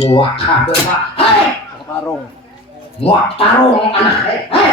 muak kabeh Pak. Hei, Tarung. muak tarung anak hei.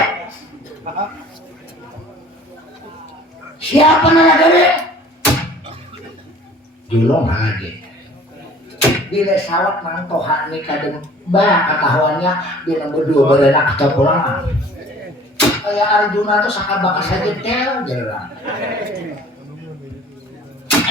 Siapa nana gawe? Julung lagi. Bila sawat mangtohan nih kadang bah ketahuannya dia berdua berenak kita pulang. Kayak Arjuna tuh sakabaka saja tel jalan.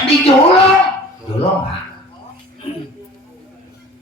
Di julung ah.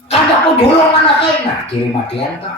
Kagak aku julung anak nah kiri matian tak.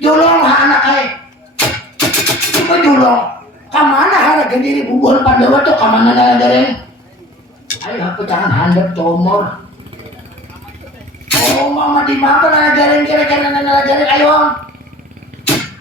Julung anak coba julung. Kamana harga diri bubur Pandawa tuh kamana nalagareng? Ayo aku jangan handap tomor. Oh mama di mana nalagareng kira-kira nalagareng ayo.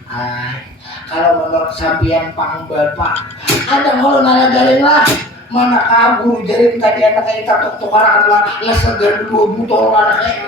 Ay, kalau menurut sampian pang bapak, ada kalau nalagareng lah. Mana kabur jaring tadi anak kayak tukar-tukaran lah, lesegar dua butol anak kayak.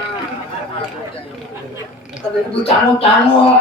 Tadi itu canggul-canggul.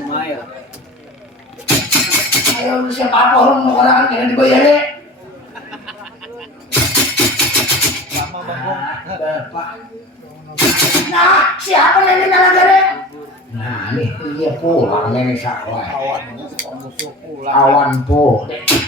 Lumayan. Ayo siapa apa orang mau orang yang dibayar Bapak. Nah, siapa nenek nalagare? Nah, ini dia pulang nenek sakwai.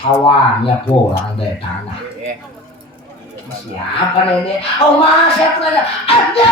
Awannya pulang dari tanah. Siapa nenek? Oh mas, siapa nenek? Ada.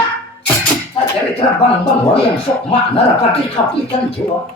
Saya cari terbang yang sok makna rapati kapitan jiwa.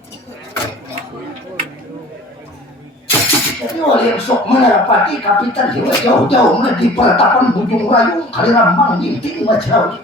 Jadi wali yang sok menarapati kapitan jiwa jauh-jauh di pertapan Bujung Rayu kali Rambang Jinting Majrawi.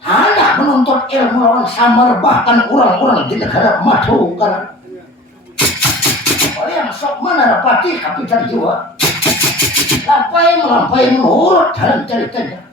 Hanya menuntut ilmu lawan samar bahkan orang-orang di negara Madu karena wali yang sok menarapati kapitan jiwa melampaui menurut dalam ceritanya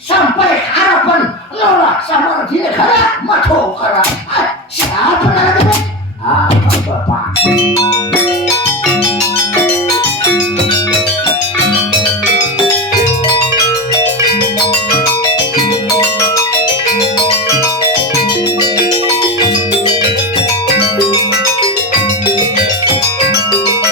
sampai harapan nolak samar di negara Madu karena siapa namanya? Apa bapak?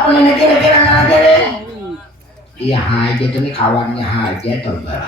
apa nih kira-kira ngadeng? Iya aja tuh nih kawannya aja tuh mbak.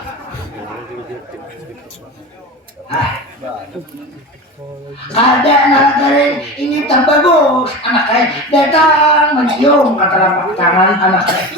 Ada ngadeng ini terbagus anak kayak datang mencium kata lapak tangan anak kayak.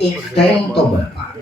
Ikten tuh bapak.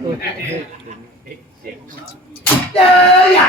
Ya,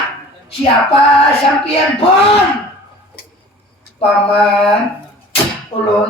siapa sampian pun? Paman ulun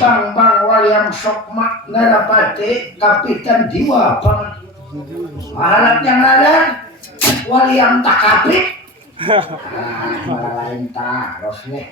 bang Waliam Sokma Narapati Kapitan Diwa paman. Mahalat yang lain Waliam Takapit. Lain taros nih.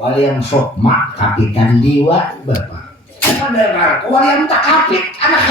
Waliam Sokma Kapitan Diwa bapak. Dengar Waliam Takapit anak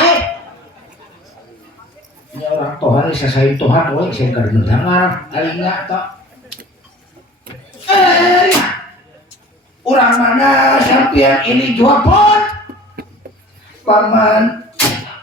ini orang Tuhan ini selesai Tuhan oleh saya kadang dengar alinya tak orang mana sampian ini jua pun paman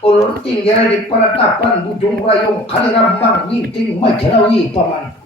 ulun tinggal di penetapan Bujung Rayung Kalirambang Winting Majalawi paman.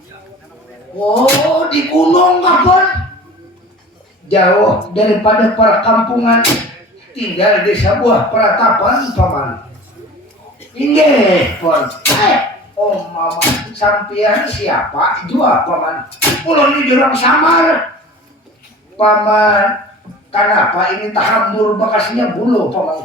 Oh di gunung kapun jauh daripada perkampungan tinggal di sebuah penetapan paman. Inggih pun mama sampian siapa jua paman ulun ini jurang samar paman. Kenapa ini tahambur bekasnya bulu paman?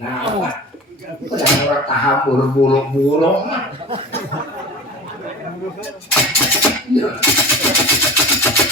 Nah udah orang tahambur bulu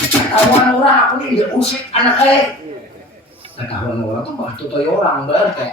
ketahuan orang aku ini dia usik anak ketahuan orang tuh bah tutoy orang berarti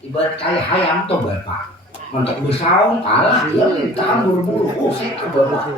ibarat kayak hayam tuh bapak untuk bersaung kalah dia minta buru-buru usik ke bawah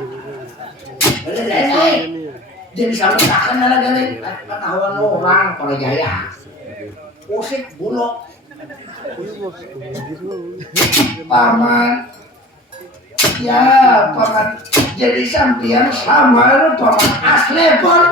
jadi sama takkan ala galing ketahuan orang para jaya usik bulok paman ya paman jadi sampian samar paman asli pun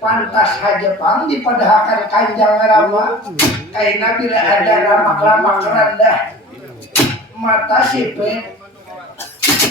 pantas saja pang dipadahakan kanjang rama kaina bila ada ramak-ramak rendah mata sipit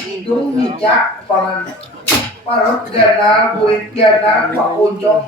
hidung bijak paman parut ganal burit ganal pak ujung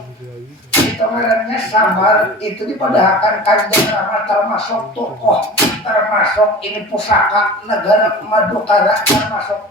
itu ngarannya samar itu dipadahakan kanjang rama termasuk tokoh termasuk ini pusaka negara Madukara termasuk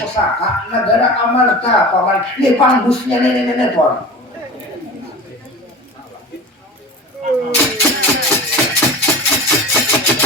pusaka negara Amarta paman ini panggusnya nenek-nenek pon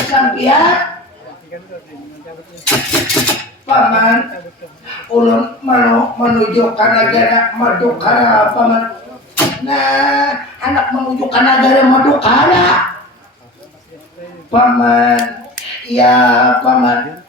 sampian paman ulun menuju ke negara Madukara paman. Nah anak menuju ke negara Madukara paman ya paman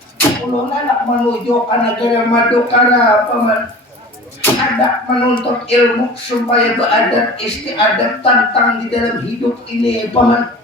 ulun anak menuju ke negara Madukara paman ada menuntut ilmu supaya beradab istiadat tantang di dalam hidup ini paman.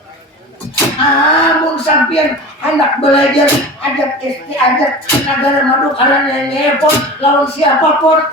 Amun sampian hendak belajar adat istiadat negara Madukara nepon lawan siapapun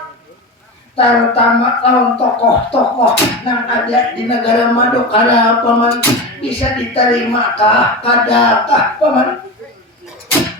terutama lawan tokoh-tokoh yang ada di negara Madukara paman bisa diterima kah kadakah paman?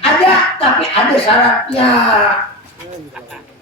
Ada tapi ada syaratnya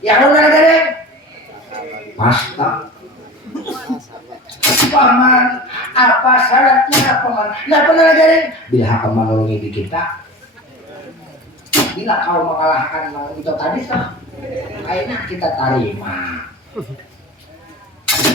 ya udah deh pasta paman apa syaratnya paman? Nah benar garing bila akan menolongi kita bila kau mengalahkan itu tadi sah kayaknya kita terima.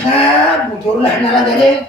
Nah bujurlah nala garing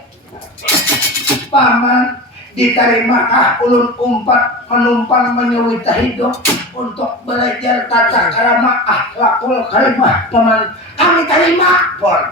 paman diterimakah ulun umpat menumpang menyewita hidup untuk belajar tata krama akhlakul karimah paman kami terima pon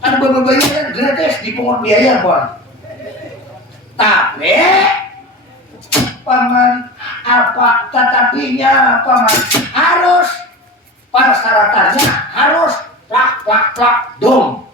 ada beberapa gratis dipungut biaya pon tapi paman apa tetapinya paman harus persyaratannya harus plak dong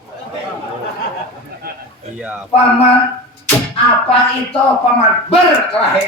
iya paman apa itu paman berkelahi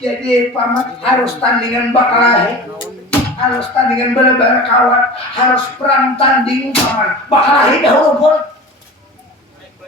jadi paman harus tandingan bakalahi harus tandingan bela-bela kawan harus perang tanding paman bakalahi dahulu pun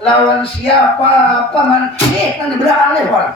lawan siapa paman nanti belakang nih pon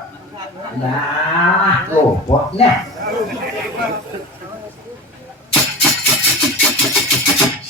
nah luputnya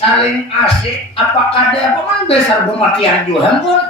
saling asik apakah ada paman besar pematian Tuhan pun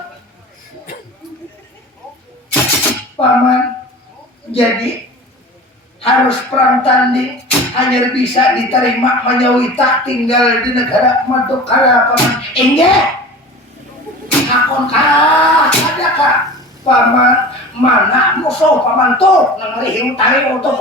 paman jadi harus perang tanding hanya bisa diterima Majawita tinggal di negara Madukara paman enggak akon kah ada kah paman mana musuh paman tuh ngerihin tarik tuh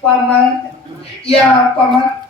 paman ya paman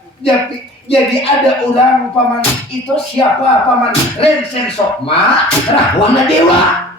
jadi ada orang paman itu siapa paman Rensen Sokma Rahwana Dewa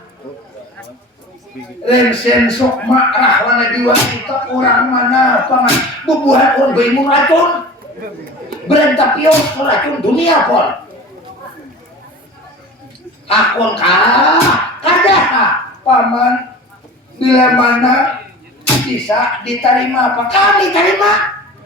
Rensen Sokma Rahwana Dewa itu orang mana paman bubuhan orang baimu racun berantapion racun dunia pon akun kadah paman bila mana bisa diterima apa kami terima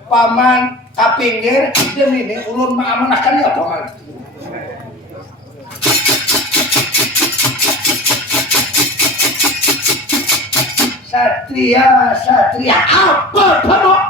paman kapinggir demi ini ulun mengamanahkan ya paman satria apa paman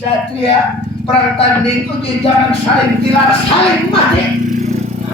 satria perang tanding itu jangan saling tilar saling mati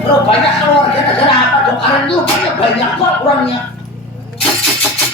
rupanya keluarga negara apa Tukaran itu banyak kok orangnya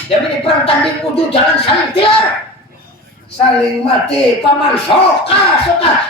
jadi ini perang tanding kudu jangan saling tilar saling mati paman soka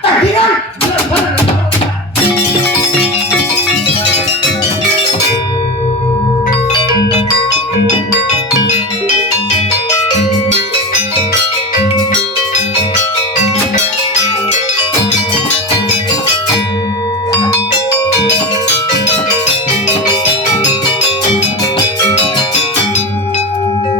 tandingan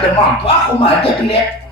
ada mampu aku mah aja dilihat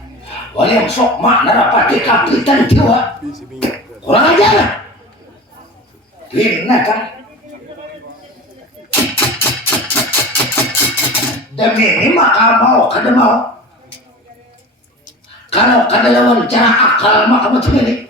wali yang sok mak narapati kapitan jiwa kurang ajar hina kan demi ini maka mau kada mau kalau kada lawan cara akal maka macam ini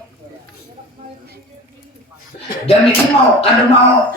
demi ini mau kada mau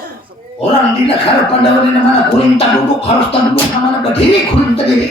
orang di negara Pandawa di mana kuring tak duduk harus tak duduk mana berdiri kuring terdiri.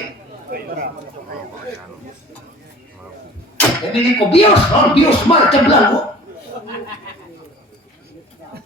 Jadi ini ku bios non bios marca belanggu.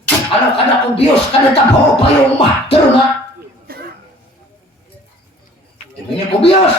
Kalau kada ku bios kada tak bawa payung mah teruna. Jadi ini ku bios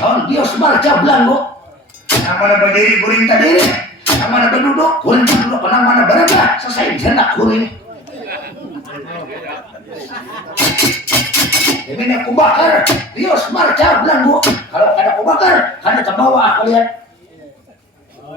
non bios marca belanggu. Yang mana berdiri kuring terdiri, yang mana berduduk kuring tak duduk, yang mana berada selesai jenak kuring. Ini aku bakar, bios marca belanggu. Kalau kada aku bakar, kada terbawa aku lihat.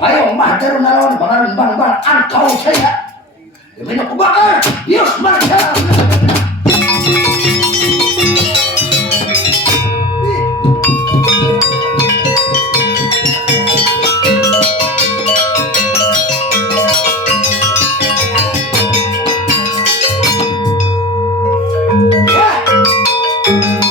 Payung mah terunalon bangaran bang angkau saya. Ini aku bakar, bios marca.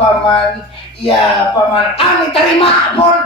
Paman, ya paman, kami terima pun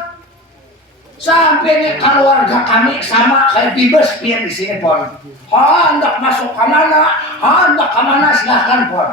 sampai nih keluarga kami sama kayak bibes pian di sini pun. Hendak masuk ke mana, hendak ke mana silahkan pun.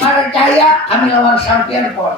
Percaya kami lawan sampian pun.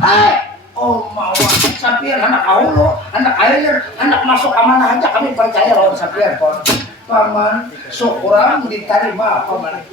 Hai, oh mau sampian anak aulu, anak air, anak masuk ke mana aja kami percaya lawan sampian pun. Paman, syukuran diterima paman.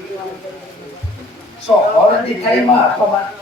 Soal diterima paman.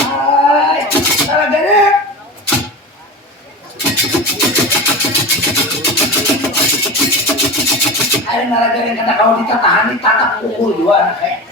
Hai, salah gede. Hari naragari kena kau ditatahan ditatap pukul juga anaknya.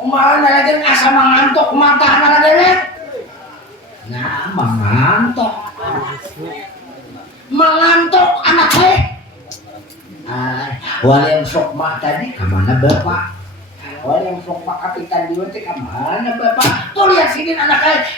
Umahan naragari asa mengantuk mata naragari. Nah, mengantuk anaknya. Wali yang sokma tadi kemana bapak? Wali yang sokma kapitan di wanti kemana bapak? Tuh lihat sini anaknya,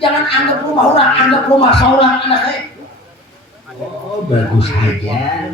jangan anggap rumah orang, anggap rumah seorang anaknya. Oh bagus aja.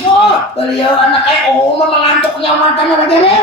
Oh beliau anaknya, oh mengantuknya mata anaknya.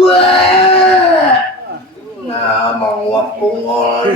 Buat. Nah menguap bungol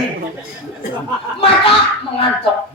mata mengantuk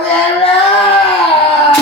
ya lah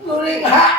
guling hak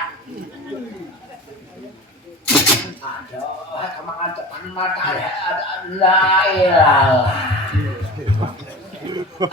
aduh mengantuk mata ya la ilah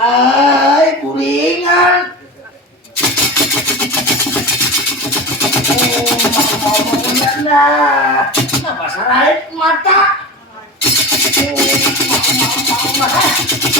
ay gulingan nah sarain mata mantok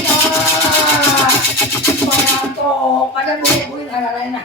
ada bulu-bulu lain-lain.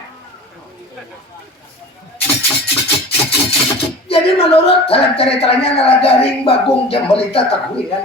Jadi menurut dalam ceritanya Nalagaring Bagong Jambalita Takuinan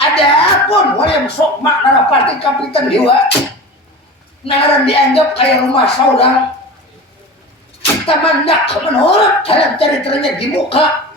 ada pun yang sok mak narapati kapitan dewa nangaran dianggap kayak rumah seorang tamandak menurut dalam ceritanya di muka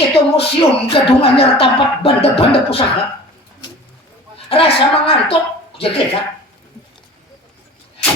itu museum gedungannya tempat benda-benda pusaka rasa mengantuk jeketa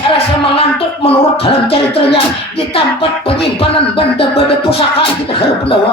rasa mengantuk menurut dalam ceritanya di tempat penyimpanan benda-benda pusaka di negara Pandawa.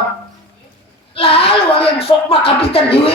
Lalu yang sokma kapitan Dewi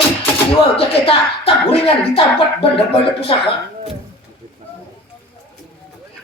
jeketa taguringan di tempat benda-benda pusaka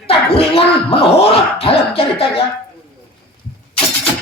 taguringan menurut dalam ceritanya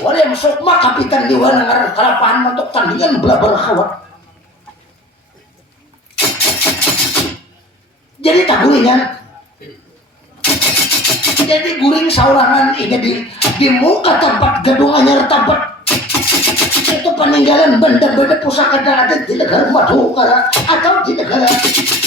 Wala masuk mah kapitan diwa nangar kalapahan untuk tandingan belah kawan. Jadi tak guringan. Jadi guring saurangan ini di muka tempat gedung anyar tempat itu peninggalan benda-benda pusaka yang ada di negara Madukara atau di negara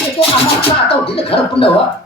itu Amarta atau di negara Pandawa.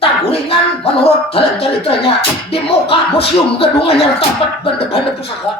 Tak guringan menurut dalam ceritanya di muka museum gedung anyar tempat benda-benda pusaka.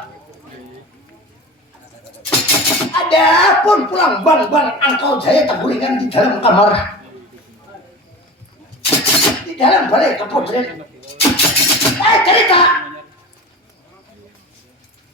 Adapun pulang bang Angkau Jaya tak guringan di dalam kamar. Dalam balai keputren cerita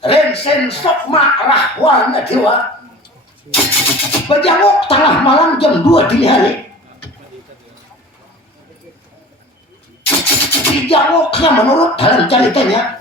Rensen Sokma Rahwana Dewa berjamuk tengah malam jam 2 dini hari dijamuknya menurut dalam ceritanya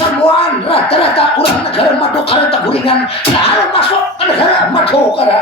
semuaan rata-rata orang negara Madukara tak guringan kalau masuk ke negara Madukara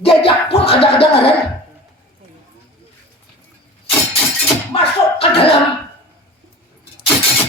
jajak pun kadang-kadang masuk ke dalam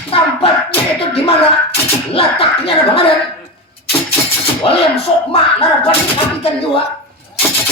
tempatnya itu di mana letaknya Bang William Sokma narapati kapitan jiwa.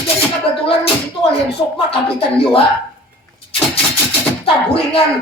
Jadi kebetulan di situ William Sokma kapitan jiwa tak guringan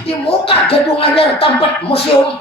di muka gedung anyar tempat museum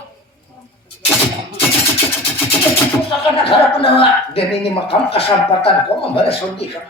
pusaka negara Pandawa dan ini makam kesempatan kau membalas suntikan.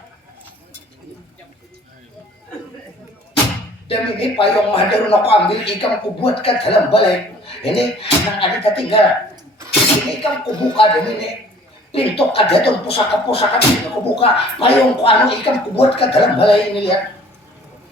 Dan ini payung mahadar nak ambil ikan ku buat ke dalam balai. Ini nang ada tertinggal. Ini ikan ku buka dan ini pintu kadatun pusaka-pusaka ini ku buka payung ku anu ikan ku buat ke dalam balai ini lihat.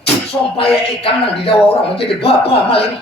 Supaya ikan nang didawa orang menjadi bapak maling.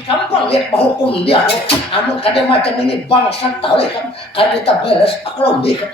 Ikan bang lihat hukum dia. Amun kada macam ini bangsat tahu ikan kada kita balas aku lombi kan.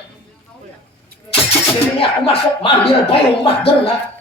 Jadi ini aku masuk ambil payung mahadar nak.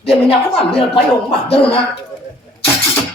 Dia minyak aku ambil payung mahdaruna.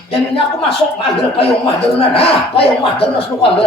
Dia minyak aku masuk ambil payung mahdaruna. Nah, payung mahdaruna sudah aku ambil.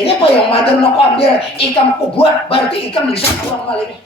Ini payung mahdaruna aku ambil. Ikan ku buat berarti ikan bisa kurang maling.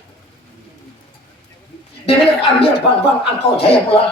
Dia minyak ambil bang Angkau Jaya pulang.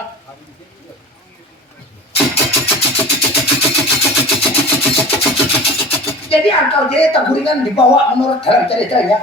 Jadi Angkau Jaya tak guringan dibawa menurut dalam ceritanya.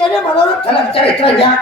Jadi menurut dalam ceritanya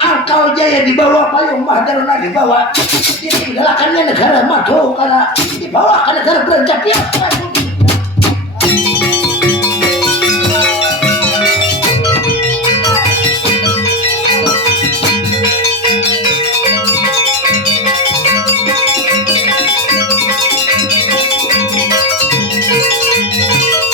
Angkau Jaya dibawa payung mahdaruna dibawa ditinggalkannya negara Madukara dibawa ke negara Brajapiat.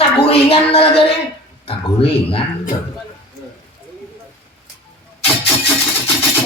Taguringan nalagaring taguringan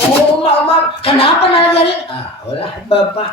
oh mama kenapa nalagaring olah bapak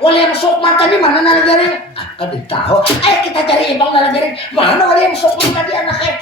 William Sokma tadi mana nalagaring kada tahu kita cari ibang nalagaring mana William Sokma tadi anaknya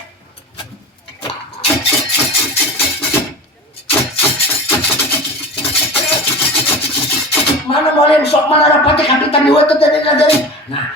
mana boleh sok mana rapati kapitan diwa itu dari negara. Nah,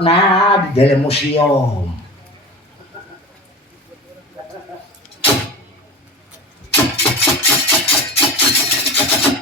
nah di dalam museum.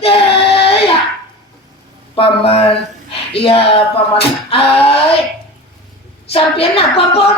Ya, paman, iya paman. Sampean apa pun?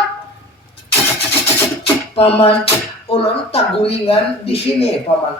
Paman, ulun taguringan di sini, paman.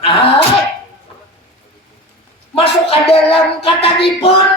Masuk ke dalam kata dipun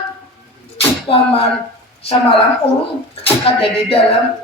paman semalam ulun ada di dalam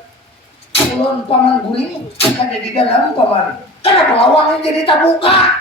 ulun paman guling ada di dalam paman kenapa lawangnya jadi tak buka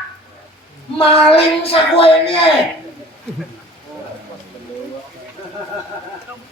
maling sakua ini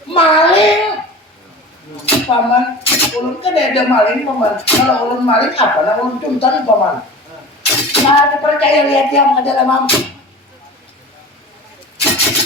maling paman ulun kan ada maling paman kalau ulun maling apa nah ulun tuntan paman Nah, percaya lihat yang ke dalam mam.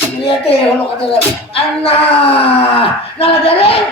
Lihat ya kalau ke dalam. Anak, nala garing.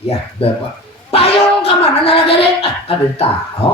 Ya, bapak. Payung ke mana nala garing? Ada tahu.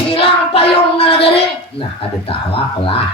Hilang payung nala garing. Nah, ada tahu apalah.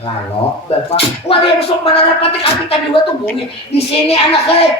Lalu, bapak. Wah, yang sok mana rapatik api tadi gua tuh bunyi. Di sini anak saya.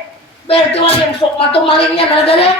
Berarti wah yang sok matu malingnya nala garing.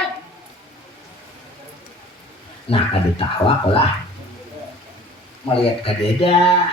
Nah, kada tahu apalah. Melihat kadeda.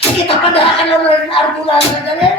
Kita pada akan nonton Arjuna saja.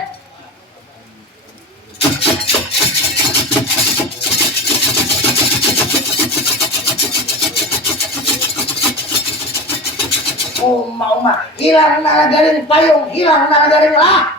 Uma, hilang nalagaring payung, hilang nalagaring lah.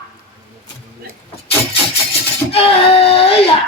Ya.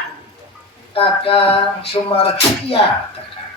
Kakang Sumar, ya kakang.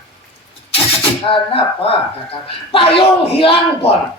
Kenapa kakang? Payung hilang pon.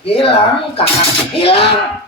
Hilang kakang, hilang.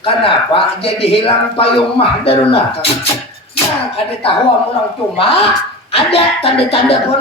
Kenapa jadi hilang payung mah daruna kakang? Nah, kada tahu amulang cuma ada tanda-tanda pun.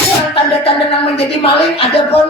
Yang tanda-tanda yang menjadi maling ada pun.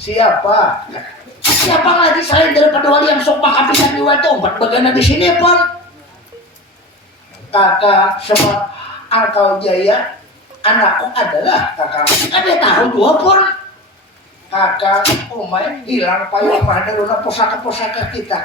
Siapa? Siapa lagi selain daripada wali yang sok pakapisan di waktu empat bagana di sini pun? Kakak semua Angkau Jaya anakku adalah kakak. Ada tahu dua pun. Kakak Umay hilang payung mah daruna pusaka-pusaka kita.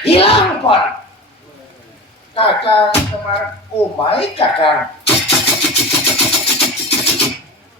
Hilang pun. Kakak Semar Umay kakak.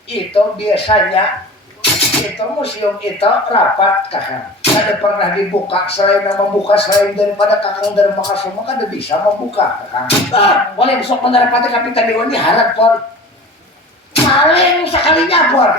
Itu biasanya itu museum itu rapat kakak. Ada pernah dibuka selain membuka selain daripada kakang dari Makasuma kada bisa membuka kakak. Boleh besok mendarapati kapitan Dewa ini harap pon. Maling sekalinya pon.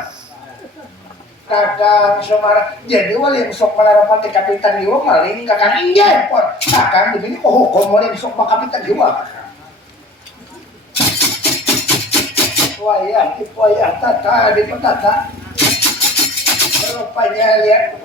Kakang Semar jadi wali besok mendarapati kapitan Dewa maling kakang injay pon. Kakang begini hukum wali besok kapitan Dewa kakak. Wayah dipayah tata dipetata rupanya lihat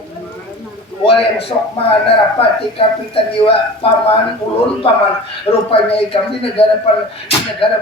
wali sok mana rapati kapitan Dewa paman ulun paman rupanya ikam di negara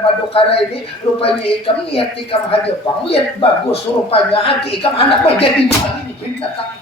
Madukara ini rupanya ikam niat ikam Jepang lihat bagus rupanya hati ikam anak menjadi maling binatang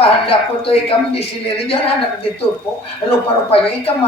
anak foto ikam di sini jangan anak ditumpuk rupa-rupanya ikam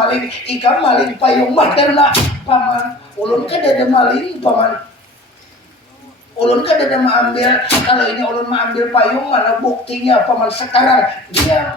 maling payung mah karena paman ulun kan ada maling paman ulun kan ada mengambil kalau ini ulun mengambil payung mana buktinya paman sekarang dia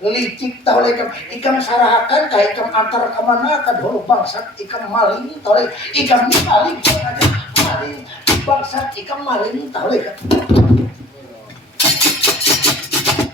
licik tahu ikam sarahakan kayak ikam antar kemana kan dulu bangsat ikam maling tahu ikam ni maling bangsat ikam maling tahu kan.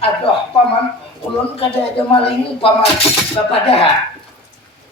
Aduh paman ulun kada ada maling paman bapak dah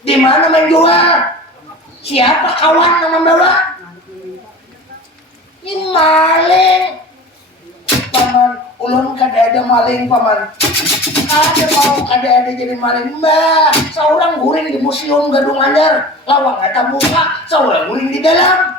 di mana menjual siapa kawan yang membawa ini maling paman ulun kada ada maling paman ada mau kada ada jadi maling mbak seorang guring di museum Gadung Anyar lawang eta buka seorang guring di dalam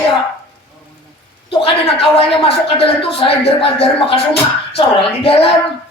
ayo tuh kan nak kawannya masuk ke dalam tuh selain dari Makasuma seorang di dalam.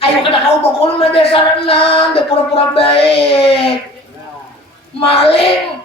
Ayo kada kau bakul mah dasar enam, dia pura-pura baik. Maling.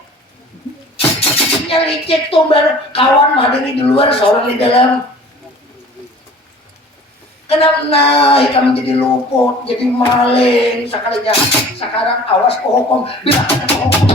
Nyelicik tuh baru kawan mah ada di luar seorang di dalam. Kenapa kamu jadi luput, jadi maling sekalinya. Sekarang awas ke hukum, bila ada hukum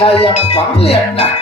sayang lihat nah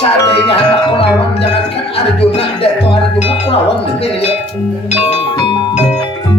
seandainya anak kulawan jangankan Arjuna atau Arjuna kulawan begini ya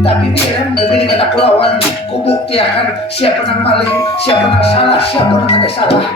tapi biar begini anak kulawan kubuktiakan siapa yang maling siapa yang salah siapa yang ada salah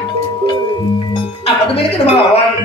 apa demi kita melawan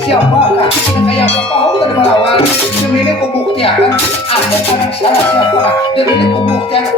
siapakah kita kayak apa kau kita melawan demi ini kubuktiakan ada yang salah siapa demi ini kubuktiakan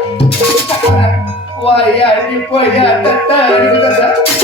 sekarang Wah ya ini poya teteh ini kita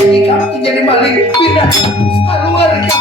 ini kamu jadi maling pindah keluar keluar ya.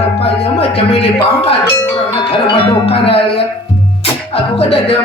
Rupanya macam ini pangkat orang negara Madoka lihat aku kan ada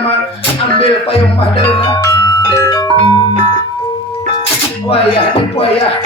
ambil payung Madoka. Wah ya tipu ya,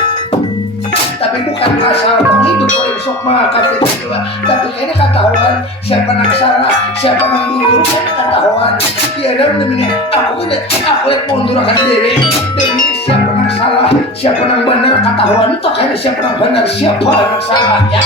tapi bukan asal menghidup kalau besok makan itu juga, tapi kayaknya ketahuan siapa yang salah siapa yang mundur kan ketahuan dia dalam ini aku lihat mundurkan diri demi siapa yang salah siapa yang benar ketahuan toh kayaknya siapa yang benar siapa yang salah ya.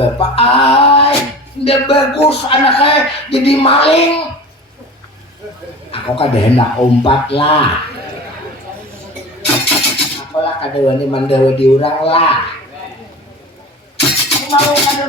Bapak udah bagus anaknya jadi maling. Aku kada hendak umpat lah. Aku lah kada wani mandawa diurang lah.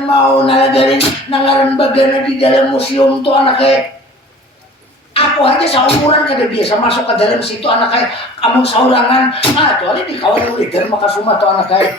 Mau nalagarin nangaran bagana di dalam museum tuh anaknya. Aku aja seumuran kada biasa masuk ke dalam situ anaknya. Kamu saurangan. Kecuali di kawan ulidan maka semua tuh anaknya.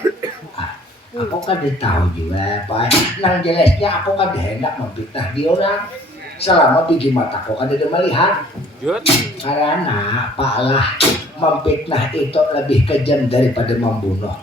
Aku kan tahu juga Pak, nang jelasnya aku kan hendak memfitnah dia orang selama biji mataku kan tidak melihat karena Pak lah memfitnah itu lebih kejam daripada membunuh.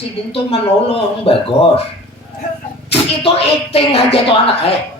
Si Dinto menolong bagus itu acting aja tuh anaknya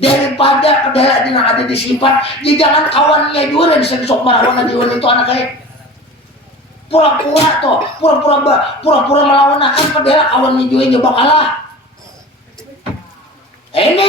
daripada pedala dinang ada disifat di jangan kawannya juga dan sensok marawan di itu anaknya pura-pura toh, pura-pura melawan akan padahal kawan juga nyoba kalah. Ini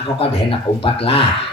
aku kada hendak umpat lah.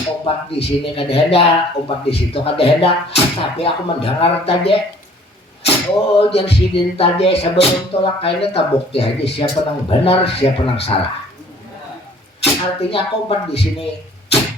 Umpat di sini kada hendak, umpat di situ kada hendak. Tapi aku mendengar tadi, oh yang sidin tadi sebelum tolak kayaknya tak bukti aja siapa yang benar, siapa yang salah. Artinya aku umpat di sini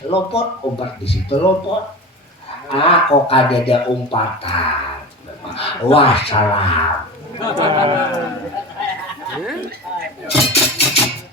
lopot, umpat di situ lopot. Aku kada ada umpatan. Wassalam.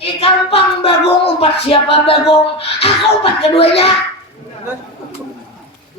Ikan pang bagong umpat siapa bagong? Aku umpat keduanya.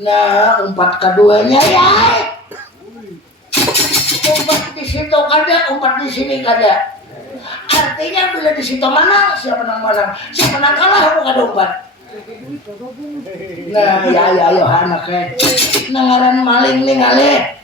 Nah umpat keduanya ya. Umpat di situ kada, umpat di sini kada. Artinya bila di situ menang, siapa nang menang? Siapa nang kalah aku kada umpat. Nah ya ayo anaknya nangaran maling nih ngale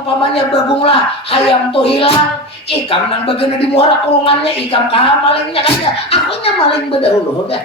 umpamanya bagong lah hayam tuh hilang ikam nang bagian di muara kurungannya ikam kalah malingnya kan ya akunya maling berdahulu udah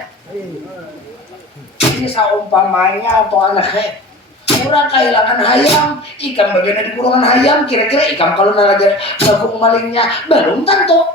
ini saumpamanya atau anaknya kurang kehilangan hayam ikam bagian di kurungan hayam kira-kira ikam kalau nalaga bagong malingnya belum tentu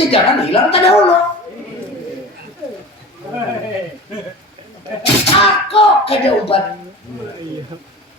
dia jangan hilang terdahulu. Aku kada umpat.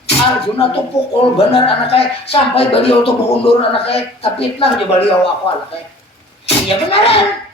Arjuna tuh pukul benar anaknya sampai beliau tuh mengundur anaknya tapi fitnah aja beliau aku anaknya. Iya beneran.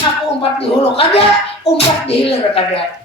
Aku umpat di hulu kada, umpat di hilir kada.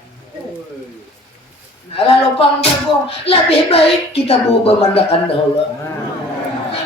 Lalu pang bagong lebih baik kita bawa pemandakan dahulu.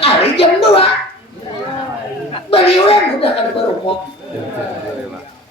Hari jam 2 beliau yang udah kada berumur.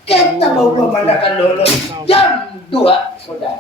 Kita mau memandangkan dulu jam 2 sudah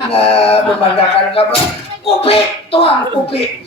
nggak memandangkan kabar kopi tuang kopi